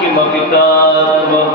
किमपि तत्त्वमहं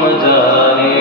न जाने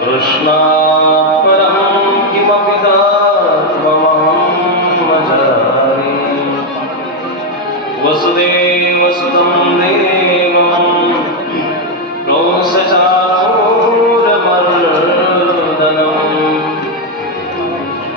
कृष्णात् परं किमपि तत्त्वमहं न जाने वसुदेवसुतं देवं कंसचाणूरमर्दनं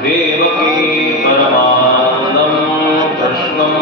देवकी परमानन्दं कृष्णं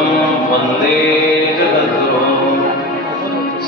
वन्दे जगद्गुरुं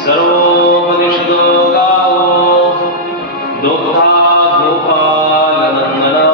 सर्वोपनिषदो गावो दुग्धा गोपालनन्दना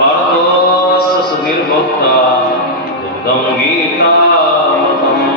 पार्थोऽस्य सुधीर्भोक्ता दुग्धं गीतामृतम्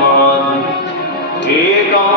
एकं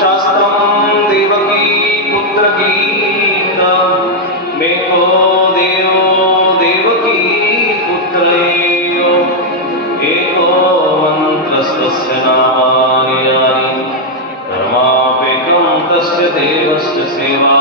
शास्त्रं देवकी पुत्रगीतं मेको देवो देवकी पुत्रैव एको मन्त्रस्तस्य नामानि यानि कर्मापेकं तस्य देवस्य सेवा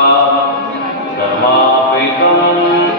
कर्मापेकं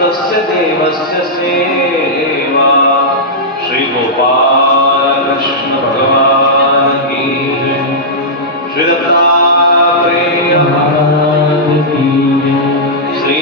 तस्य देवस्य सेवा। श्री गोपाल कृष्ण भगवान की श्री दत्तात्रेय महाराज की श्री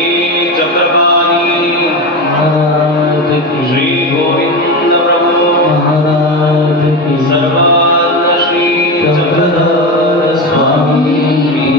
चक्रपाणी महाराज की श्री गोविंद प्रभु महाराज की सर्वज्ञ श्री चक्रधर स्वामी की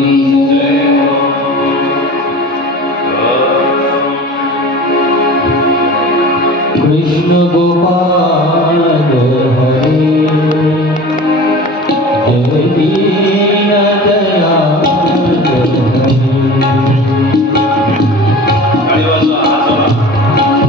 जय हो। कृष्ण गोपाल हरे जय दीन दयाल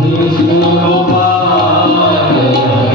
कृष्ण गोपाल हरे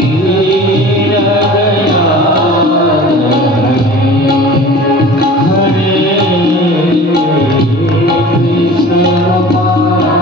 दीन दयाल हरे कृष्ण गोपाल हरे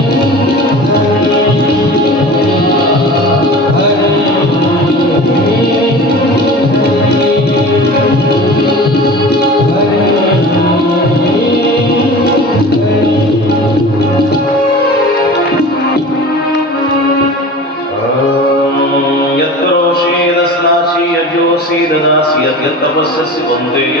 प्रसीददासि यद्यत्तपस्यसि कौन्तेय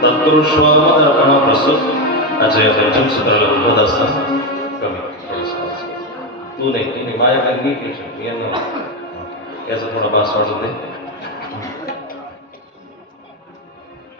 तत्कुरुष्व मदर्पण प्रस्तुत. अच्छा या पंचम सूत्राला उद्भवत असताना कमी तू नाही माझ्याकडे मी केलं यांना याचा थोडा भास वाटून दे.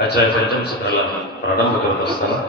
अच्छा या पंचम सूत्राला प्रारंभ करत असताना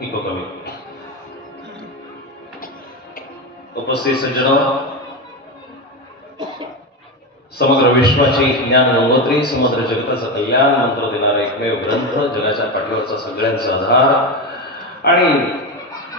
इको कमी. उपस्थित सज्जनो, समग्र विश्वाची ज्ञान गंगोत्री, समग्र जगताचं कल्याण मंत्र देणारा एकमेव ग्रंथ, जगाच्या पाठीवरचा सगळ्यांचा आधार आणि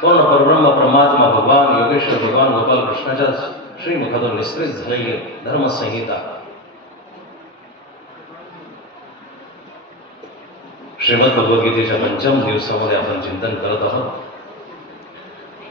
पूर्ण परब्रह्म परमात्मा भगवान योगेश्वर भगवान गोपाल कृष्णाच्या श्रीमुखातून निस्त्रित झालेली धर्मसंहिता श्रीमद भगवद्गीतेच्या पंचम दिवसामध्ये आपण चिंतन करत आहोत.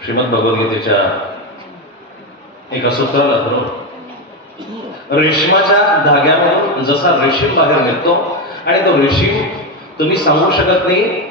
श्रीमद भगवद्गीतेच्या एका सूत्राला धरून रेशमाच्या धाग्यामधून जसा रेशीम बाहेर निघतो आणि तो रेशीम तुम्ही सांगू शकत नाही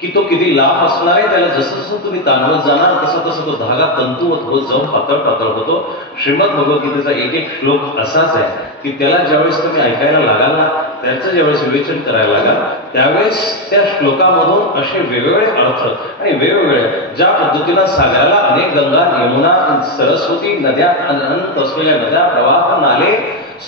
की तो किती लांब असणार आहे, त्याला जसं जसं तुम्ही ताणवत जाणार तसं तसं तो धागा तंतुवत होत जाऊन पातळ पातळ होतो. श्रीमद भगवद्गीतेचा एक एक श्लोक असाच आहे की त्याला ज्यावेळेस तुम्ही ऐकायला लागाल ना, त्याचं ज्यावेळेस विवेचन करायला लागाल त्यावेळेस त्या श्लोकामधून असे वेगवेगळे अर्थ आणि वेगवेगळे ज्या पद्धतीनं सागराला अनेक गंगा, यमुना, सरस्वती नद्या, अनंत असलेल्या नद्या, प्रवाह, नाले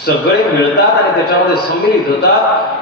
सगळे मिळतात आणि त्याच्यामध्ये सम्मिलित होतात,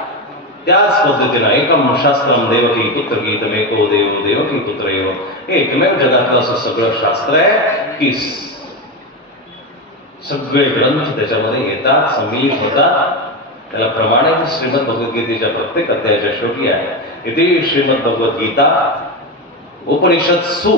त्याच पद्धतीनं एकम शास्त्रम देवकी पुत्र गीतमेको देव देवकी पुत्र एव, हे एकमेव जगातलं असं सगळं शास्त्र आहे की सगळे ग्रंथ त्याच्यामध्ये येतात, सम्मिलित होतात. त्याला प्रमाणे श्रीमद भगवद्गीतेच्या प्रत्येक अध्यायाच्या शेवटी आहे इथे श्रीमद भगवद्गीता उपनिषद सु.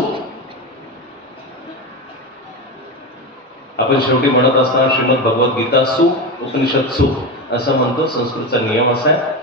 आपण शेवटी म्हणत असताना श्रीमद भगवद्गीता सु उपनिषद सु असं म्हणतो. संस्कृतचा नियम असा आहे,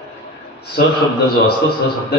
स शब्द जो असतो, स शब्द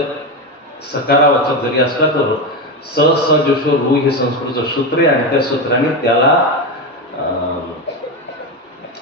सकारावाचक जरी असला तर स स जोशो रू हे संस्कृतचं सूत्र आहे आणि त्या सूत्राने त्याला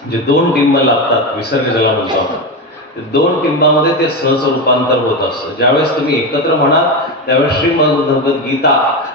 जे दोन टिंब लागतात, विसर्ग ज्याला म्हणतो आपण, दोन टिंबामध्ये ते सहचं रूपांतर होत असतं. ज्यावेळेस तुम्ही एकत्र म्हणाल त्यावेळेस श्रीमद भगवद्गीता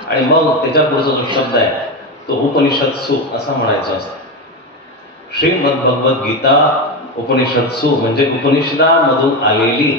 आणि मग त्याच्या पुढचा जो शब्द आहे तो उपनिषद सु असा म्हणायचा असतो. श्रीमद भगवद्गीता उपनिषद सु म्हणजे उपनिषदामधून आलेली.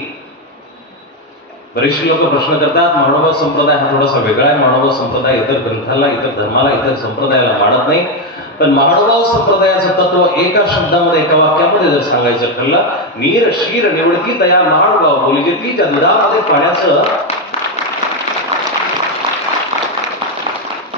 बरेचसे लोक प्रश्न करतात महानुभाव संप्रदाय हा थोडासा वेगळा आहे, महानुभाव संप्रदाय इतर ग्रंथाला, इतर धर्माला, इतर संप्रदायाला मानत नाही. पण महानुभाव संप्रदायाचं तत्व एका शब्दामध्ये, एका वाक्यामध्ये जर सांगायचं ठरलं, नीर शीर निवडती तया महानुभाव बोली जेती. ज्या दुधामध्ये पाण्याचं,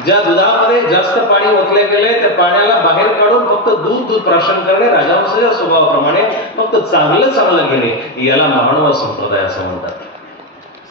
ज्या दुधामध्ये जास्त पाणी ओतले गेले त्या पाण्याला बाहेर काढून फक्त दूध दूध प्राशन करणे, राजहंसाच्या स्वभावाप्रमाणे फक्त चांगलं चांगलं घेणे, याला महानुभाव संप्रदाय असं म्हणतात.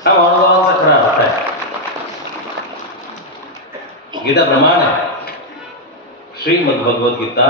हा महानुभावांचा खरा अर्थ आहे. गीता प्रमाणे श्रीमद भगवद्गीता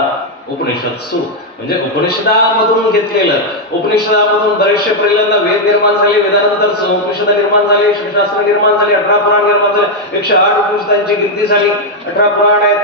उपनिषद सु म्हणजे उपनिषदामधून घेतलेलं. उपनिषदामधून बरेचसे पहिल्यांदा वेद निर्माण झाले, वेदानंतर उपनिषद निर्माण झाले, शिवशास्त्र निर्माण झाले, 18 पुराण निर्माण झाले, 108 उपनिषदांची गिनती झाली, 18 पुराण आहेत,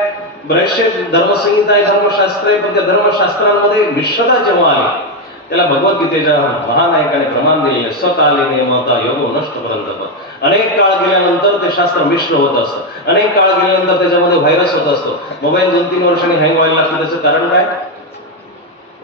बरेचसे धर्मसंहिता आहे, धर्मशास्त्र आहे. पण त्या धर्मशास्त्रांमध्ये मिश्रता जेव्हा आली त्याला भगवद्गीतेच्या महानायकाने प्रमाण दिलेले स्वकाले नियमता योगो नष्टपर्यंत. अनेक काळ गेल्यानंतर ते शास्त्र मिश्र होत असतं, अनेक काळ गेल्यानंतर त्याच्यामध्ये व्हायरस होत असतो. मोबाईल 2-3 वर्षांनी हँग व्हायला लागतो. त्याचं कारण काय?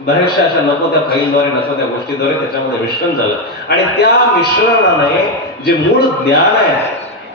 बऱ्याचशा अशा नको त्या फाईलद्वारे, नको त्या गोष्टीद्वारे त्याच्यामध्ये मिश्रण झालं आणि त्या मिश्रणाने जे मूळ ज्ञान आहे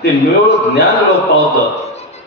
ते मूळ ज्ञान लोक पावतं.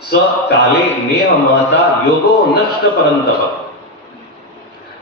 स काले नियमता योगो नष्टपर्यंत.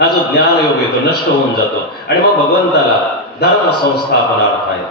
हा जो ज्ञान योग येतो नष्ट होऊन जातो आणि मग भगवंताला धर्म संस्थापनार्थ आहे.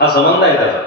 हा संबंध आहे त्याचा.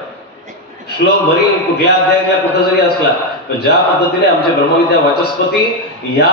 श्लोक भरी कुठल्या अध्यायातल्या कुठं जरी असला पण ज्या पद्धतीने आमचे ब्रह्मविद्या वाचस्पती या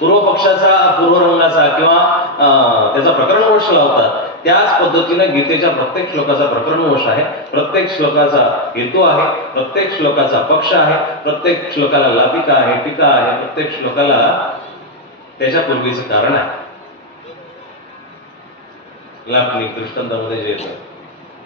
पूर्व पक्षाचा, पूर्व रंगाचा किंवा त्याचा प्रकरणवश लावतात, त्याच पद्धतीने गीतेच्या प्रत्येक श्लोकाचा प्रकरणवश आहे, प्रत्येक श्लोकाचा हेतू आहे, प्रत्येक श्लोकाचा पक्ष आहे, प्रत्येक श्लोकाला लापिका आहे, टीका आहे, प्रत्येक श्लोकाला त्याच्या पूर्वीचं कारण आहे. लापणिक दृष्टांतामध्ये जे येतं,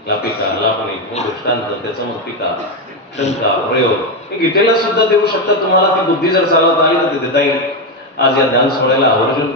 लापिका, लापणिक, दृष्टांत, त्याचं मग टीका, शंका, प्रयोग, हे गीतेला सुद्धा देऊ शकतात. तुम्हाला ती बुद्धी जर चालवता आली तर ते देता येईल. आज या ज्ञान सोहळ्याला आवर्जून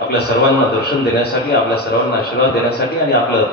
आपल्या सर्वांना दर्शन देण्यासाठी, आपल्या सर्वांना आशीर्वाद देण्यासाठी आणि आपलं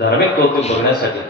धार्मिक कौतुक बघण्यासाठी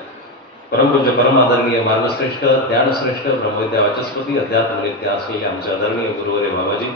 परमपूज्य परमादरणीय मार्गश्रेष्ठ, ज्ञानश्रेष्ठ, ब्रह्मविद्या वाचस्पती, अध्यात्मनित्य असलेले आमचे आदरणीय गुरुवर्य बाबाजी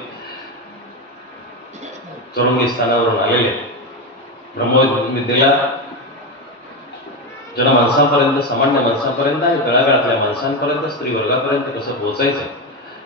चोरंगी स्थानावरून आलेले ब्रह्मविद्येला ज्यांना माणसांपर्यंत, सामान्य माणसांपर्यंत आणि तळागाळातल्या माणसांपर्यंत, स्त्री वर्गापर्यंत कसं पोहोचायचं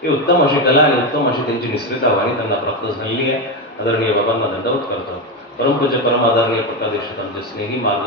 ही उत्तम अशी कला आणि उत्तम अशी त्यांची निश्रिता वाणी त्यांना प्राप्त झालेली आहे. आदरणीय बाबांना दंडवत करतो. परमपूज्य परम आदरणीय प्रकादेशात आमचे स्नेही मार्ग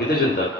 हितचिंतक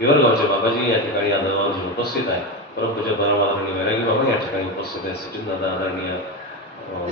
हिवरगावचे बाबाजी या ठिकाणी आदरभावाने उपस्थित आहे. परमपूज्य परम आदरणीय वैरागी बाबा या ठिकाणी उपस्थित आहे. सचिन दादा, आदरणीय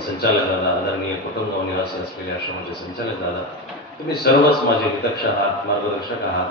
संचालक दादा, आदरणीय कुटुंब निवासी असलेले आश्रमाचे संचालक दादा, तुम्ही सर्वच माझे हितक्ष आहात, मार्गदर्शक आहात.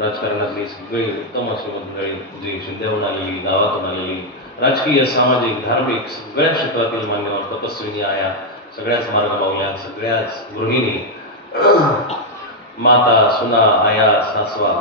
राजकारणातली सगळी उत्तम अशी मंडळी जी शिंदेहून आलेली, गावातून आलेली, राजकीय, सामाजिक, धार्मिक सगळ्या क्षेत्रातील मान्यवर, तपस्विनी आया, सगळ्याच मार्गमावल्या, सगळ्याच गृहिणी, माता, सुना, आया, सासवा,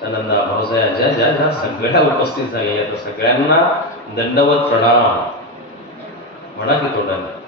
त्यानंतर भाऊसाया, ज्या ज्या ज्या सगळ्या उपस्थित झालेल्या त्या सगळ्यांना दंडवत प्रणाम म्हणा की तोंडाने.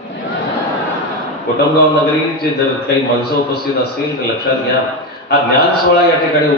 कोटमगाव नगरीचे जर काही माणसं उपस्थित असतील तर लक्षात घ्या, हा ज्ञान सोहळा या ठिकाणी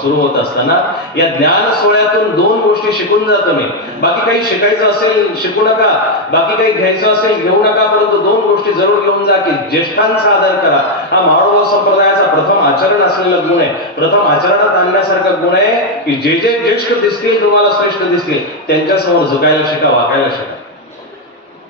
सुरू होत असताना या ज्ञान सोहळ्यातून दोन गोष्टी शिकून जातो मी. बाकी काही शिकायचं असेल शिकू नका, बाकी काही घ्यायचं असेल घेऊ नका, परंतु दोन गोष्टी जरूर घेऊन जा की ज्येष्ठांचा आदर करा. हा माळोबा संप्रदायाचा प्रथम आचरण असलेला गुण आहे, प्रथम आचरणात आणण्यासारखा गुण आहे की जे जे ज्येष्ठ दिसतील, तुम्हाला श्रेष्ठ दिसतील, त्यांच्यासमोर झुकायला शिका, वाकायला शिका.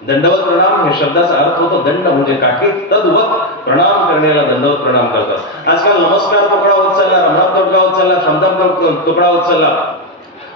दंडवत प्रणाम हे शब्दाचा अर्थ होतो दंड म्हणजे काठी, तद्वत प्रणाम करण्याला दंडवत प्रणाम करतात. आजकाल नमस्कार तुकडा होत चालला, रमणाप तुकडा होत चालला, क्षमता तुकडा होत चालला.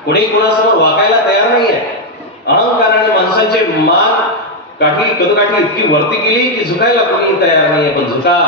कोणी कोणासमोर वाकायला तयार नाहीये. अहंकाराने माणसाचे मान काठी कदकाठी इतकी वरती केली की झुकायला कोणी तयार नाहीये. पण झुका,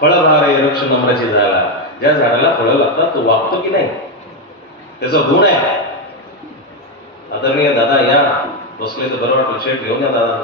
फळं भारे वृक्ष नम्राची झाला. ज्या झाडाला फळं लागतात तो वागतो की नाही, त्याचा गुण आहे. आदरणीय दादा या बसले तर बरं वाटलं, शेट घेऊन या दादा.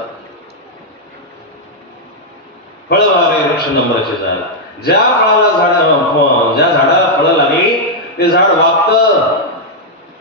फळ वारे वृक्ष नम्राचे झाड, ज्या झाडाला फळं लागली ते झाड वागतं.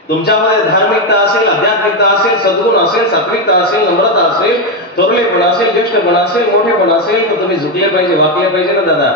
तुमच्यामध्ये धार्मिकता असेल, आध्यात्मिकता असेल, सद्गुण असेल, सात्विकता असेल, नम्रता असेल, थोरलेपण असेल, ज्येष्ठपण असेल, मोठेपण असेल तर तुम्ही झुकले पाहिजे, वाकले पाहिजे ना दादा.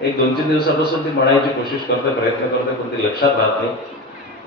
एक 2-3 दिवसापासून ती म्हणायची कोशिश करते, प्रयत्न करते, पण ती लक्षात राहत नाही.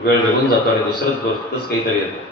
वेळ निघून जातो आणि दुसरंच गोष्टच काहीतरी येतं.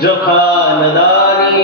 जो खानदानी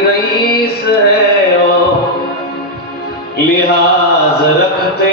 रईस है ओ लिहाज रखते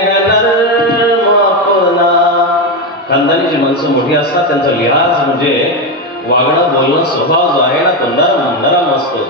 हैं नर्म अपना. खानदानी जी माणसं मोठी असतात त्यांचा लिहाज म्हणजे वागणं, बोलणं, स्वभाव जो आहे ना तो नरम असतो,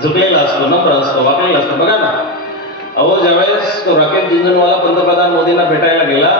झुकलेला असतो, नम्र असतो, वाकलेला असतो. बघा ना, अहो ज्यावेळेस तो राकेश झुंझुनवाला पंतप्रधान मोदींना भेटायला गेला,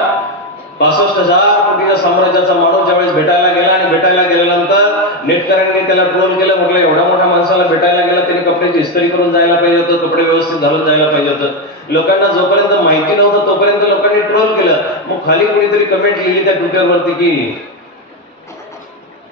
65,000 कोटीच्या साम्राज्याचा माणूस ज्यावेळेस भेटायला गेला आणि भेटायला गेल्यानंतर नेटकऱ्यांनी त्याला ट्रोल केलं. म्हटलं एवढ्या मोठ्या माणसाला भेटायला गेला, त्याने कपड्याची इस्त्री करून जायला पाहिजे होतं, कपडे व्यवस्थित घालून जायला पाहिजे होतं. लोकांना जोपर्यंत माहिती नव्हतं तोपर्यंत लोकांनी ट्रोल केलं. मग खाली कोणीतरी कमेंट लिहिली त्या ट्विटरवरती की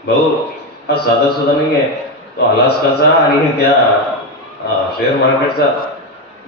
भाऊ हा साधा सुद्धा नाही आहे, तो अलास्काचा आणि त्या शेअर मार्केटचा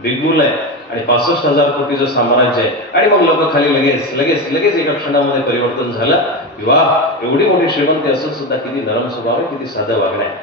बिग बुल आहे आणि 65,000 कोटीचं साम्राज्य आहे. आणि मग लोक खाली लगेच एका क्षणामध्ये परिवर्तन झालं. विवाह एवढी मोठी श्रीमंती असून सुद्धा किती नरम स्वभाव आहे, किती साधं वागणं आहे,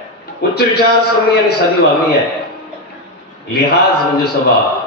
उच्च विचारसरणी आणि साधी वागणी आहे. लिहाज म्हणजे स्वभाव.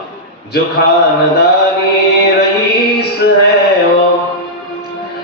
जो खानदानी रईस है वो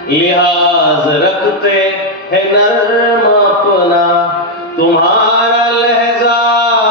लिहाज रखते हैं नर्म अपना. तुम्हारा लहजा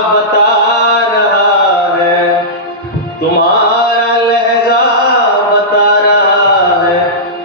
बता रहा है, तुम्हारा लहजा बता रहा है,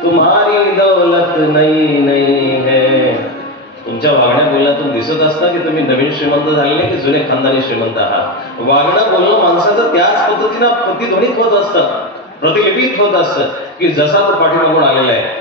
तुम्हारी दौलत नई नई है. तुमच्या वागण्या बोलण्यातून दिसत असतं की तुम्ही नवीन श्रीमंत झालेले की जुने खानदानी श्रीमंत आहात. वागणं बोलणं माणसाचं त्याच पद्धतीनं प्रतिध्वनित होत असतं, प्रतिलिपित होत असतं की जसा तो पाठीमागून आलेला आहे.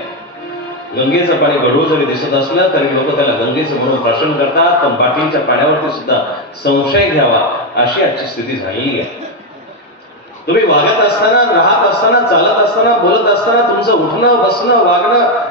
गंगेचं पाणी गढूळ जरी दिसत असलं तरी लोक त्याला गंगेचं म्हणून भाषण करतात, पण बाटलीच्या पाण्यावरती सुद्धा संशय घ्यावा अशी आजची स्थिती झालेली आहे. तुम्ही वागत असताना, राहत असताना, चालत असताना, बोलत असताना तुमचं उठणं, बसणं, वागणं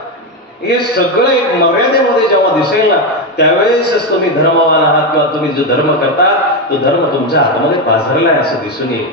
हे सगळं एक मर्यादेमध्ये जेव्हा दिसेल ना त्यावेळेस तुम्ही धर्मवान आहात किंवा तुम्ही जो धर्म करता तो धर्म तुमच्या हातामध्ये पाझरला आहे असं दिसून येईल.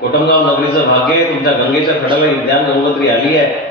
कोटमगाव नगरीचं भाग्य आहे, तुमच्या गंगेच्या खडाला ही ज्ञान गंगोत्री आली आहे.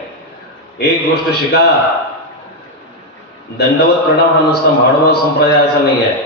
एक गोष्ट शिका, दंडवत प्रणाम हा नुसता माळोबा संप्रदायाचा नाही आहे.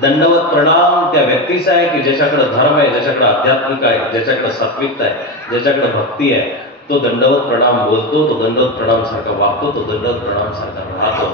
दंडवत प्रणाम त्या व्यक्तीचा आहे की ज्याच्याकडे धर्म आहे, ज्याच्याकडे आध्यात्मिक आहे, ज्याच्याकडे सात्विकता आहे, ज्याच्याकडे भक्ती आहे. तो दंडवत प्रणाम बोलतो, तो दंडवत प्रणाम सारखा वागतो, तो दंडवत प्रणाम सारखा राहतो.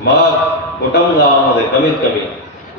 मग कोटम गावामध्ये कमीत कमी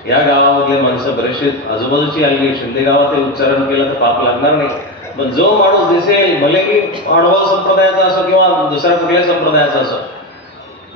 या गावामधले माणसं बरेचसे आजूबाजूची आली शिंदे गावात हे उच्चारण केलं तर पाप लागणार नाही. पण जो माणूस दिसेल भले की अनुभव संप्रदायाचा असो किंवा दुसऱ्या कुठल्या संप्रदायाचा असो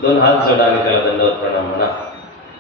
2 हात जोडा आणि त्याला दंडवत प्रणाम म्हणा.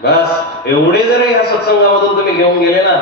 बस एवढे जरी या सत्संगामधून तुम्ही घेऊन गेले ना,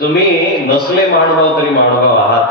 तुम्ही नसले महानुभाव तरी महानुभाव आहात.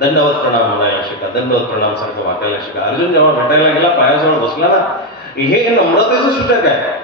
दंडवत प्रणाम म्हणायला शिका, दंडवत प्रणाम सारखं वाटायला शिका. अर्जुन जेव्हा भेटायला गेला पायाजवळ बसला ना, हे नम्रतेचं सूचक आहे.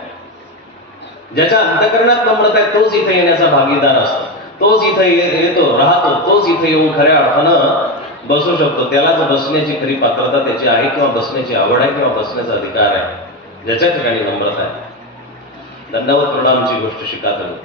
ज्याच्या अंतकरणात नम्रता आहे तोच इथे येण्याचा भागीदार असतो, तोच इथे येतो राहतो, तोच इथे येऊन खऱ्या अर्थानं बसू शकतो. त्यालाच बसण्याची खरी पात्रता त्याची आहे किंवा बसण्याची आवड आहे किंवा बसण्याचा अधिकार आहे, ज्याच्या ठिकाणी नम्रता आहे. दंडवत प्रणामची गोष्ट शिका तुम्ही.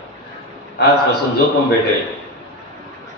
आजपासून जो पण भेटेल,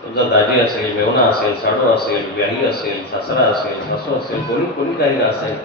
तुमचा दाजी असेल, मेवणा असेल, साडू असेल, व्याही असेल, सासरा असेल, सासू असेल, कोणी काही असेल,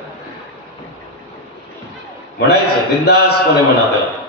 म्हणायचं बिंदासपणे म्हणा त्याला.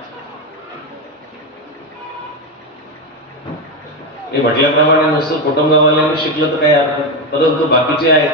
हे म्हटल्याप्रमाणे नुसतं कुटुंबावाल्यांनी शिकलं तर काही अर्थ, परंतु बाकीचे आहेत.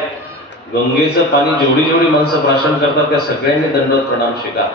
गंगेचं पाणी जेवढी जेवढी माणसं प्राशन करतात त्या सगळ्यांनी दंडवत प्रणाम शिका.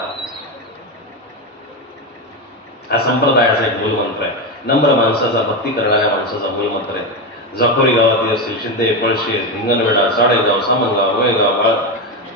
हा संप्रदायाचा एक मूलमंत्र आहे. नम्र माणसाचा, भक्ती करणाऱ्या माणसाचा मूलमंत्र आहे. जाफोरी गावातील असतील, शिंदे, पळशे, हिंगणवेढा, साडेगाव, सामनगाव, वळेगाव,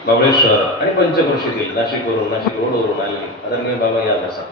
बाबळेश्वर आणि पंचक्रोशीतील नाशिक रोडवरून आलेली आदरणीय बाबा या असा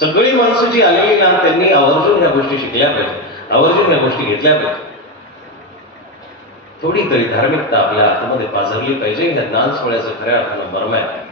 सगळी माणसं जी आलेली ना, त्यांनी आवर्जून ह्या गोष्टी शिकल्या पाहिजे, आवर्जून ह्या गोष्टी घेतल्या पाहिजे. थोडी तरी धार्मिकता आपल्या हातामध्ये पाझरली पाहिजे. ह्या ज्ञान सोहळ्याचं खऱ्या अर्थानं मर्म आहे.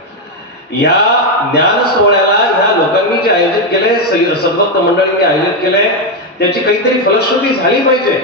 या ज्ञान सोहळ्याला ह्या लोकांनी जे आयोजित केलंय, सद्भक्त मंडळींनी आयोजित केलंय, त्याची काहीतरी फलश्रुती झाली पाहिजे.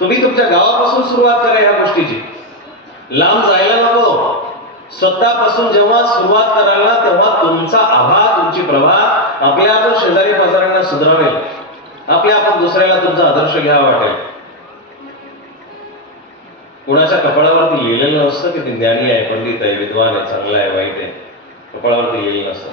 तुम्ही तुमच्या गावापासून सुरुवात करा ह्या गोष्टीची, लांब जायला नको. स्वतःपासून जेव्हा सुरुवात कराल ना, तेव्हा तुमचा आभा, तुमची प्रभा आपल्या आपण शेजारी पाजाऱ्यांना सुधारेल, आपल्या आपण दुसऱ्याला तुमचा आदर्श घ्यावा वाटेल. कुणाच्या कपाळावरती लिहिलेलं नसतं की ते ज्ञानी आहे, पंडित आहे, विद्वान आहे, चांगला आहे, वाईट आहे. कपाळावरती लिहिलेलं नसतं.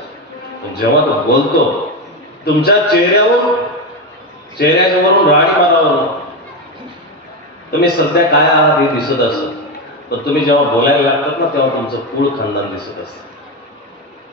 पण जेव्हा तो बोलतो, तुमच्या चेहऱ्यावरून राणी मारावरून तुम्ही सध्या काय आहात हे दिसत असत. पण तुम्ही जेव्हा बोलायला लागतात ना, तेव्हा तुमचं कुळ खानदान दिसत असतं.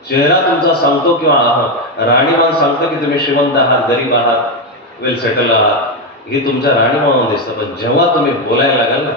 चेहरा तुमचा सांगतो किंवा आहात, राणीमान सांगतं की तुम्ही श्रीमंत आहात, गरीब आहात, वेल सेटल आहात, हे तुमच्या राणीमानावर दिसतं. पण जेव्हा तुम्ही बोलायला लागाल ना,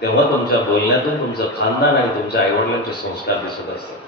तेव्हा तुमच्या बोलण्यातून तुमचं खानदान आणि तुमच्या आईवडिलांचे संस्कार दिसत असतात.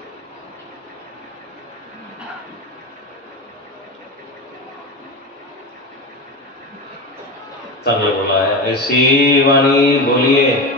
चांगलं बोला आहे. ऐसी वाणी बोलिए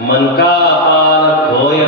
मन का अपार होय,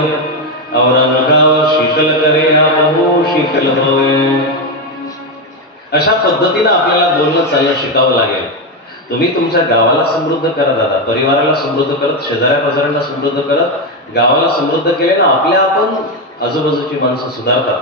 और अनगाव शीतल करे आपहू शीतल होय. अशा पद्धतीनं आपल्याला बोलणं चालणं शिकावं लागेल. तुम्ही तुमच्या गावाला समृद्ध करा दादा, परिवाराला समृद्ध करत, शेजाऱ्या पाजाऱ्यांना समृद्ध करत, गावाला समृद्ध केले ना, आपल्या आपण आजूबाजूची माणसं सुधारतात.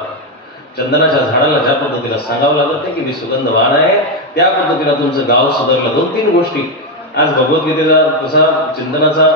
चंदनाच्या झाडाला ज्या पद्धतीनं सांगावं लागत नाही की मी सुगंधवान आहे, त्या पद्धतीनं तुमचं गाव सुधारलं. 2-3 गोष्टी. आज भगवद्गीतेचा तसा चिंतनाचा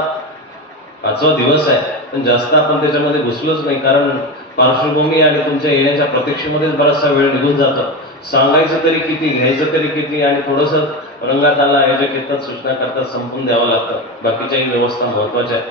5वा दिवस आहे, पण जास्त आपण त्याच्यामध्ये घुसलोच नाही, कारण पार्श्वभूमी आणि तुमच्या येण्याच्या प्रतीक्षेमध्येच बराचसा वेळ निघून जातो. सांगायचं तरी किती, घ्यायचं तरी किती, आणि थोडंसं रंगात आला आयोजक येतात, सूचना करतात, संपून द्यावं लागतं. बाकीच्याही व्यवस्था महत्वाच्या आहे.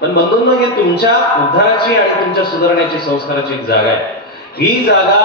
पण बंधूंनो, हे तुमच्या उद्धाराची आणि तुमच्या सुधारण्याची संस्काराची एक जागा आहे. ही जागा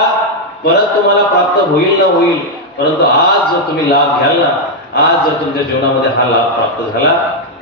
परत तुम्हाला प्राप्त होईल ना होईल, परंतु आज जर तुम्ही लाभ घ्याल ना, आज जर तुमच्या जीवनामध्ये हा लाभ प्राप्त झाला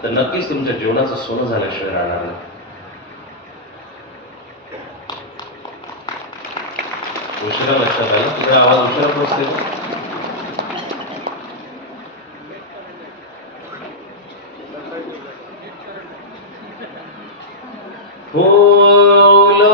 तर नक्कीच तुमच्या जीवनाचं सोनं झाल्याशिवाय राहणार नाही. उशिरा लक्षात आला, तुझा आवाज उशिरा पोहोचते. फूलों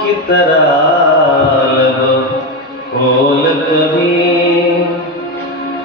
की तरह लब खोल कभी,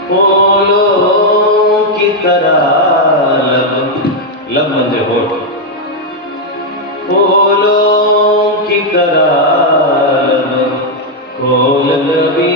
फूलों की तरह लब म्हणजे होठ, फूलों की तरह लब खोल कभी,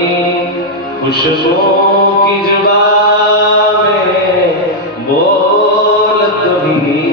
खुशबुओं की जुबान में बोल कभी,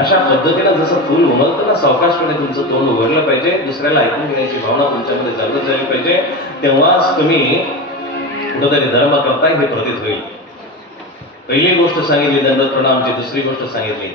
अशा पद्धतीनं जसं फुल उमलतं ना, सावकाशपणे तुमचं तोंड उघडलं पाहिजे, दुसऱ्याला ऐकून घेण्याची भावना तुमच्यामध्ये जागृत झाली पाहिजे. तेव्हाच तुम्ही कुठंतरी धर्म करताय हे प्रतीत होईल. पहिली गोष्ट सांगितली दंडवत प्रणामची, दुसरी गोष्ट सांगितली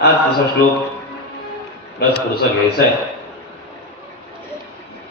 आज तसा श्लोक प्लस पुढचा घ्यायचा आहे.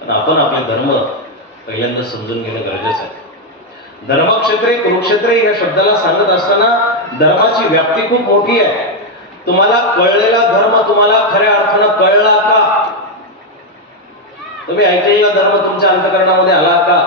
पण आपण आपले धर्म पहिल्यांदा समजून घेणं गरजेचं आहे. धर्मक्षेत्रे कुरुक्षेत्रे या शब्दाला सांगत असताना धर्माची व्याप्ती खूप मोठी आहे. तुम्हाला कळलेला धर्म तुम्हाला खऱ्या अर्थानं कळला का? तुम्ही ऐकलेला धर्म तुमच्या अंतःकरणामध्ये आला का?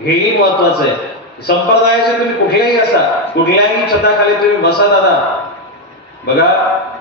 हेही महत्वाचं आहे. संप्रदायाचे तुम्ही कुठल्याही असा, कुठल्याही छताखाली तुम्ही बसा दादा. बघा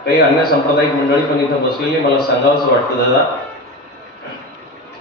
काही अन्य सांप्रदायिक मंडळी पण इथं बसलेली, मला सांगावंसं वाटतं दादा.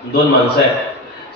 दोन माणसं आहेत,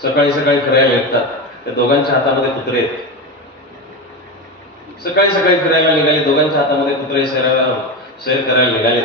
सकाळी सकाळी फिरायला येतात. त्या दोघांच्या हातामध्ये कुत्रे आहेत. सकाळी सकाळी फिरायला निघाले, दोघांच्या हातामध्ये कुत्रे सैर करायला निघाले,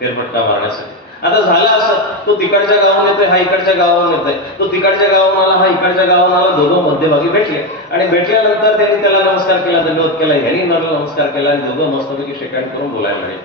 फेरफटका मारण्यासाठी. आता झालं असं, तो तिकडच्या गावाहून येतोय, हा इकडच्या गावाहून येतोय. तो तिकडच्या गावाहून आला, हा इकडच्या गावाहून आला. दोघं मध्यभागी भेटले आणि भेटल्यानंतर त्यांनी त्याला नमस्कार केला, दंडवत केला, यांनी मला नमस्कार केला आणि दोघं मस्तपैकी शेकाट करून बोलायला लागले.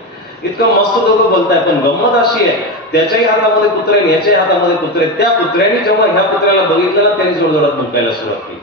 इतकं मस्त दोघं बोलताय. पण गंमत अशी आहे, त्याच्याही हातामध्ये कुत्रे, याच्याही हातामध्ये कुत्रे. त्या कुत्र्याने जेव्हा ह्या कुत्र्याला बघितलं, त्यांनी जोरजोरात मुंकायला सुरुवात केली.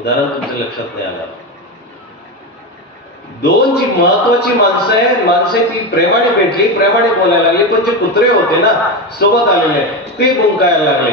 उदाहरण तुमच्या लक्षात नाही आलं. दोन जी महत्वाची माणसं ती प्रेमाने भेटली, प्रेमाने बोलायला लागली. पण जे कुत्रे होते ना सोबत आलेले, ते मुंकायला लागले.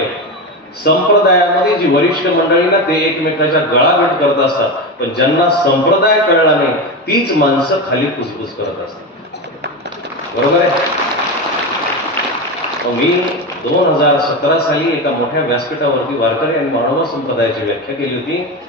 संप्रदायामध्ये जी वरिष्ठ मंडळी ना ते एकमेकाच्या गळाभेट करत असतात, पण ज्यांना संप्रदाय कळला नाही तीच माणसं खाली कुसकुस करत असतात. बरोबर आहे. मी 2017 साली एका मोठ्या व्यासपीठावरती वारकरी आणि महानुभाव संप्रदायाची व्याख्या केली होती.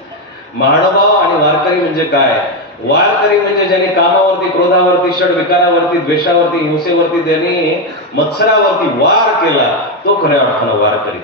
महानुभाव आणि वारकरी म्हणजे काय? वारकरी म्हणजे ज्यांनी कामावरती, क्रोधावरती, षडविकारावरती, द्वेषावरती, हिंसेवरती, ज्यांनी मत्सरावरती वार केला, तो खऱ्या अर्थानं वारकरी.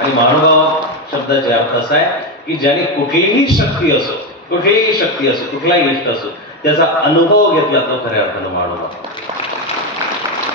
आणि महानुभाव शब्दाचा अर्थ असा आहे की ज्याने कुठलीही शक्ती असो, कुठलाही इष्ट असो, त्याचा अनुभव घेतला, तो खऱ्या अर्थानं महानुभाव.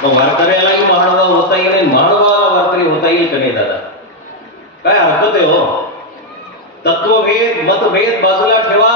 मग वारकऱ्यालाही महानुभाव होता येईल आणि महानुभावाला वारकरी होता येईल का नाही दादा? काय हरकत आहे हो? तत्वभेद, मतभेद बाजूला ठेवा.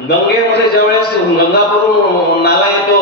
गंगेमध्ये ज्यावेळेस गंगापूरून नाला येतो,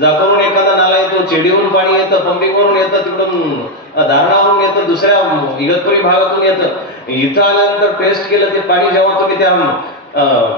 जाकरून एखादा नाला येतो, चेडीवरून पाणी येतं, पंपिंगवरून येतं, तिकडून धारणावरून येतं, दुसऱ्या इगतपुरी भागातून येतं. इथं आल्यानंतर टेस्ट केलं ते पाणी जेव्हा तुम्ही त्या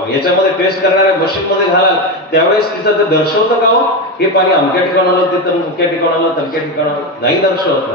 याच्यामध्ये टेस्ट करणाऱ्या मशीन मध्ये घालाल, त्यावेळेस तिथं ते दर्शवतं का हो हे पाणी अमक्या ठिकाणाला, ते तर मुख्या ठिकाणाला, तमक्या ठिकाणाला नाही दर्शवत.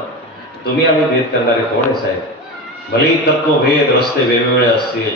तुम्ही आम्ही भेद करणारे कोण आहे साहेब? भलेही तत्वभेद, रस्ते वेगवेगळे असतील,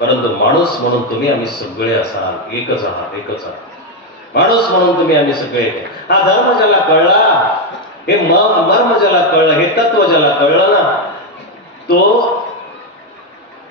परंतु माणूस म्हणून तुम्ही आम्ही सगळे असाल, एकच आहात. माणूस म्हणून तुम्ही आम्ही सगळे. हा धर्म ज्याला कळला, हे मर्म ज्याला कळलं, हे तत्व ज्याला कळलं ना, तो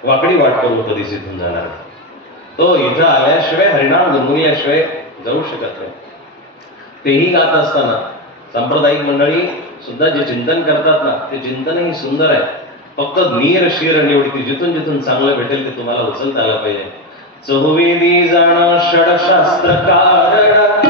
वाकडी वाट करून कधी सिद्धून जाणार. तो इथं आल्याशिवाय, हरिनाम गुणगुणल्याशिवाय जाऊ शकत नाही. तेही गात असताना सांप्रदायिक मंडळी सुद्धा जे चिंतन करतात ना, ते चिंतनही सुंदर आहे. फक्त नीर शिर निवडती, जिथून जिथून चांगलं भेटेल ते तुम्हाला उचलता आलं पाहिजे. चहुवेदी जाण षडशास्त्र कारण,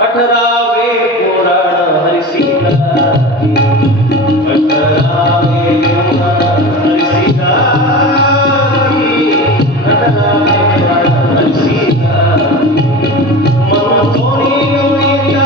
18वे पुराण हरिसीला, 18वे पुराण हरिसीला, 18वे पुराण हरिसीला. मनोनी योनिता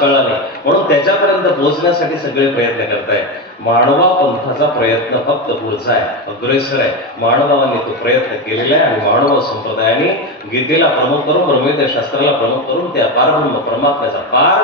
कळला नाही, म्हणून त्याच्यापर्यंत पोहोचण्यासाठी सगळे प्रयत्न करताय. मानवा पंथाचा प्रयत्न फक्त पुढचा आहे, अग्रेसर आहे. मानवाने तो प्रयत्न केलेला आहे आणि मानव संप्रदायाने गीतेला प्रमुख करून, ब्रह्मविद्या शास्त्राला प्रमुख करून त्या पारब्रह्म परमात्म्याचा पार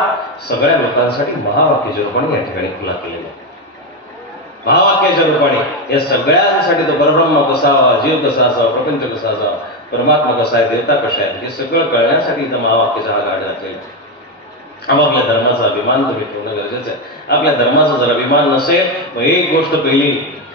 सगळ्या लोकांसाठी महावाक्याच्या रूपाने या ठिकाणी खुला केलेला आहे. महावाक्याच्या रूपाने या सगळ्यांसाठी तो परब्रह्म कसा हवा, जीव कसा असावा, प्रपंच कसा असावा, परमात्मा कसा आहे, देवता कशा आहे, हे सगळं कळण्यासाठी इथं महावाक्याचा हा गाड घातलेला. आपल्या धर्माचा अभिमान तुम्ही ठेवणं गरजेचं आहे. आपल्या धर्माचा जर अभिमान नसेल, मग एक गोष्ट पहिली,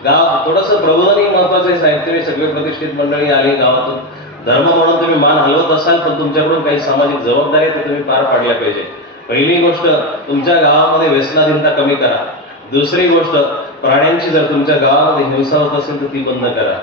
गाव थोडंसं प्रबोधनही महत्वाचं आहे साहेब. तुम्ही सगळे प्रतिष्ठित मंडळी आली गावातून, धर्म म्हणून तुम्ही मान हलवत असाल, पण तुमच्याकडून काही सामाजिक जबाबदारी आहे ते तुम्ही पार पाडल्या पाहिजे. पहिली गोष्ट, तुमच्या गावामध्ये व्यसनाधीनता कमी करा. दुसरी गोष्ट, प्राण्यांची जर तुमच्या गावामध्ये हिंसा होत असेल तर ती बंद करा.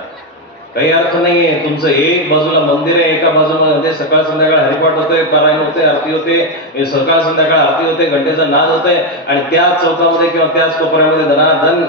काही अर्थ नाहीये. तुमचं एक बाजूला मंदिर आहे, एका बाजूला सकाळ संध्याकाळ हरिपाठ होते, पारायण होते, आरती होते, सकाळ संध्याकाळ आरती होते, घंटेचा नाद होतोय आणि त्याच चौकामध्ये किंवा त्याच कोपऱ्यामध्ये धनाधन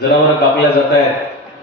जनावर कापल्या जात आहेत.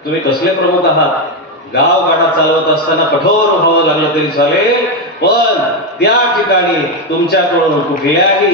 तुम्ही कसले प्रमुख आहात? गाव गाडा चालवत असताना कठोर व्हावं लागलं तरी चालेल, पण त्या ठिकाणी तुमच्याकडून कुठल्याही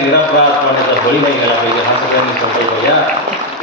निरपराधपणाचा बळी नाही गेला पाहिजे. हा सगळ्यांनी संकल्प घ्या.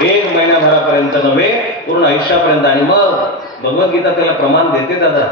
1 महिन्याभरापर्यंत नव्हे, पूर्ण आयुष्यापर्यंत. आणि मग भगवद्गीता त्याला प्रमाण देते दादा.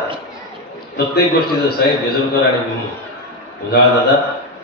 प्रत्येक गोष्टीचं साहेब बेजूरकर आणि उजाळा दादा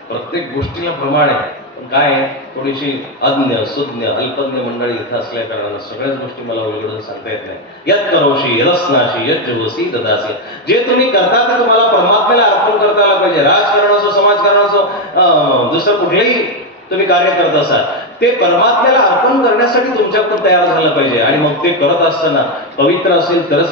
प्रत्येक गोष्टीला प्रमाण आहे. पण काय आहे, थोडीशी अज्ञ सुज्ञ अल्पज्ञ मंडळी इथं असल्या कारणानं सगळ्याच गोष्टी मला उलगडून सांगता येत नाही. यत् करोषी यदस्नाशी यज्जोसी ददासी. जे तुम्ही करता ते तुम्हाला परमात्म्याला अर्पण करता आलं पाहिजे. राजकारण असो, समाजकारण असो, दुसरं कुठलंही तुम्ही कार्य करत असाल, ते परमात्म्याला अर्पण करण्यासाठी तुमच्याकडून तयार झालं पाहिजे. आणि मग ते करत असताना पवित्र असेल तरच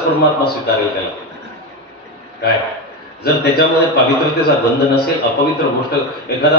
परमात्मा स्वीकारेल त्याला. काय जर त्याच्यामध्ये पवित्रतेचा गंध नसेल, अपवित्र गोष्ट, एखादा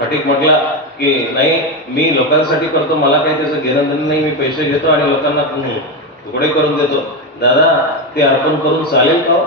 फटीक म्हटला की नाही मी लोकांसाठी करतो, मला काही त्याचं घेणं नाही, मी पैसे घेतो आणि लोकांना तुकडे करून देतो, दादा ते अर्पण करून चालेल का?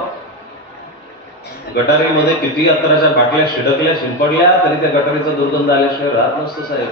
गटारीमध्ये किती अत्तराच्या बाटल्या शिडकल्या शिंपडल्या तरी त्या गटारीचा दुर्गंध आल्याशिवाय राहत नसतो साहेब.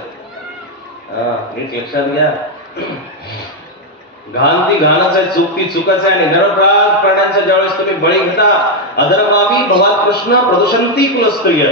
नीट लक्षात घ्या. घाण ती घाणच आहे, चूक ती चुकच आहे. आणि निरपराध प्राण्यांचा ज्यावेळेस तुम्ही बळी घेता, अधर्मावी भवात कृष्ण प्रदूषंती कुलस्त्रिय.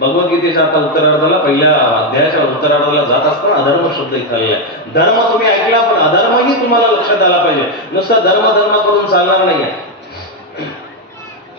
भगवद्गीतेच्या आता उत्तरार्धाला, पहिल्या अध्यायाच्या उत्तरार्धाला जात असताना अधर्म शब्द इथं आलेला आहे. धर्म तुम्ही ऐकला, पण अधर्मही तुम्हाला लक्षात आला पाहिजे. नुसता धर्म करून चालणार नाहीये.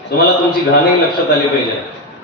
तुम्हाला तुमची घाणही लक्षात आली पाहिजे.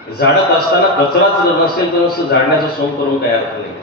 झाडत असताना कचराच नसेल तर नुसतं झाडण्याचं सोंग करून काय अर्थ नाही.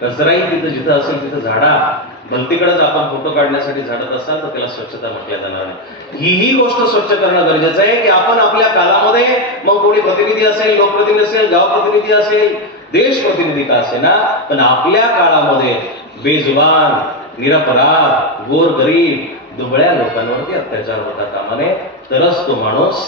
कचराही तिथं जिथं असेल तिथं झाडा. भलतीकडेच आपण फोटो काढण्यासाठी झाडत असाल तर त्याला स्वच्छता म्हटल्या जाणार नाही. ही गोष्ट स्वच्छ करणं गरजेचं आहे की आपण आपल्या काळामध्ये, मग कोणी प्रतिनिधी असेल, लोकप्रतिनिधी असेल, गाव प्रतिनिधी असेल, देश प्रतिनिधी का असे ना, पण आपल्या काळामध्ये बेजुबान, निरपराध, गोरगरीब, दुबळ्या लोकांवरती अत्याचार होता कामा नये. तरच तो माणूस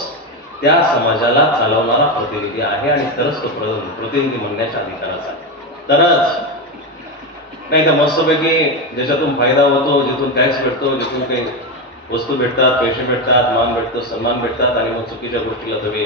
त्या समाजाला चालवणारा प्रतिनिधी आहे आणि तरच तो प्रतिनिधी म्हणण्याच्या अधिकाराचा. तरच नाही तर मस्तपैकी ज्याच्यातून फायदा होतो, जिथून टॅक्स भेटतो, जिथून काही वस्तू भेटतात, पैसे भेटतात, मान भेटतो, सन्मान भेटतात, आणि मग चुकीच्या गोष्टीला तुम्ही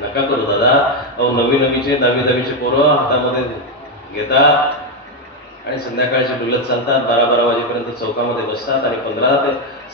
नका करू दादा. अहो नवीचे 10वीचे पोरं हातामध्ये घेतात आणि संध्याकाळची डुलत चालतात, 12 वाजेपर्यंत चौकामध्ये बसतात आणि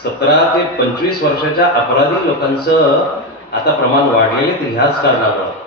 17 ते 25 वर्षाच्या अपराधी लोकांचं आता प्रमाण वाढलेले ते ह्याच कारणामुळे.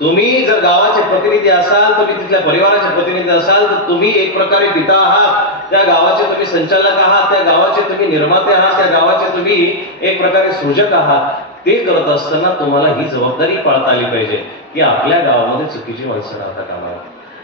तुम्ही जर गावाचे प्रतिनिधी असाल, तुम्ही तिथल्या परिवाराचे प्रतिनिधी असाल, तर तुम्ही एक प्रकारे पिता आहात, त्या गावाचे तुम्ही संचालक आहात, त्या गावाचे तुम्ही निर्माते आहात, त्या गावाचे तुम्ही एक प्रकारे सृजक आहात. ते करत असताना तुम्हाला ही जबाबदारी पाळता आली पाहिजे की आपल्या गावामध्ये चुकीची माणसं राहता कामा नये,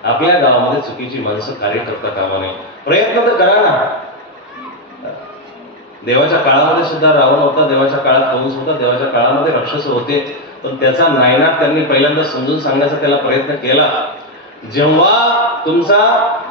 आपल्या गावामध्ये चुकीची माणसं कार्य करता कामा नये. प्रयत्न तर करा ना. देवाच्या काळामध्ये सुद्धा रावण होता, देवाच्या काळात कंस होता, देवाच्या काळामध्ये राक्षस होते, पण त्याचा नायनाट त्यांनी पहिल्यांदा समजून सांगण्याचा त्याला प्रयत्न केला. जेव्हा तुमचा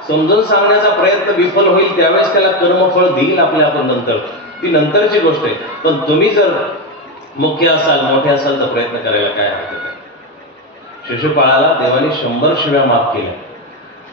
समजून सांगण्याचा प्रयत्न विफल होईल त्यावेळेस त्याला कर्मफळ देईल आपल्या आपण नंतर, ती नंतरची गोष्ट आहे. पण तुम्ही जर मुख्य असाल, मोठे असाल तर प्रयत्न करायला काय हरकत आहे. शिशुपाळाला देवाने 100 शिव्या माफ केल्या.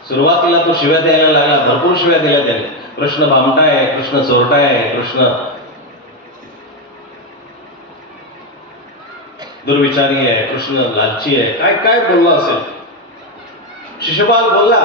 सुरुवातीला तो शिव्या द्यायला लागला, भरपूर शिव्या दिल्या त्याने. कृष्ण भामटा आहे, कृष्ण चोरटा आहे, कृष्ण दुर्विचारी आहे, कृष्ण लालची आहे, काय काय बोलला असेल. शिशुपाल बोलला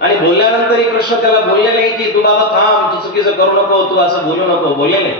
आणि बोलल्यानंतरही कृष्ण त्याला बोलले नाही की तू बाबा थांब, तू चुकीचं करू नको, तू असं बोलू नको, बोलले नाही.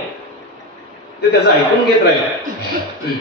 ते त्याचं ऐकून घेत राहिले,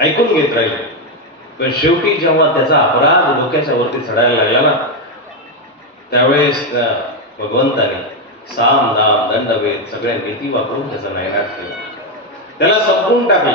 ऐकून घेत राहिले. पण शेवटी जेव्हा त्याचा अपराध डोक्याच्या वरती चढायला लागला ना, त्यावेळेस भगवंताने साम दाम दंड वेद सगळ्या नीती वापरून त्याचा नायनाट केला, त्याला संपवून टाकले.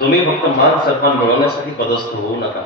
तुम्ही फक्त मान सन्मान मिळवण्यासाठी पदस्थ होऊ नका,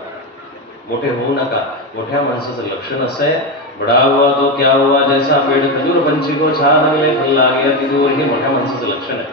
मोठे होऊ नका. मोठ्या माणसाचं लक्षण असं आहे, बडा हुआ तो क्या हुआ, जैसा पेड़ खजूर पंछी को छा लागले फल लागले तिथूर. हे मोठ्या माणसाचं लक्षण आहे,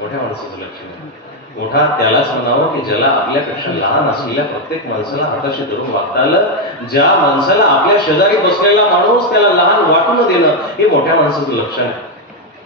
मोठ्या माणसाचं लक्षण आहे. मोठा त्यालाच म्हणावं की ज्याला आपल्यापेक्षा लहान असलेल्या प्रत्येक माणसाला हाताशी धरून वागता आलं, ज्या माणसाला आपल्या शेजारी बसलेला माणूस त्याला लहान वाटून देणं, हे मोठ्या माणसाचं लक्षण आहे.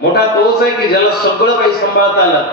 मोठा तोच आहे की ज्याला सगळं काही सांभाळता आलं.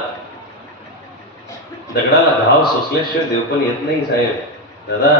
दगडाला घाव सोसल्याशिवाय देव पण येत नाही साहेब. दादा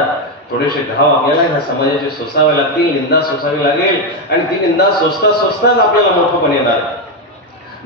थोडेसे घाव आपल्याला ह्या समाजाचे सोसावे लागतील, निंदा सोसावी लागेल आणि ती निंदा सोसता सोसताच आपल्याला मोठं पण येणार.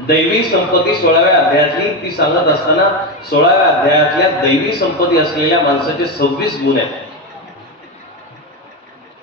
दैवी संपत्ती 16व्या अध्यायातली ती सांगत असताना 16व्या अध्यायातल्या दैवी संपत्ती असलेल्या माणसाचे 26 गुण आहेत.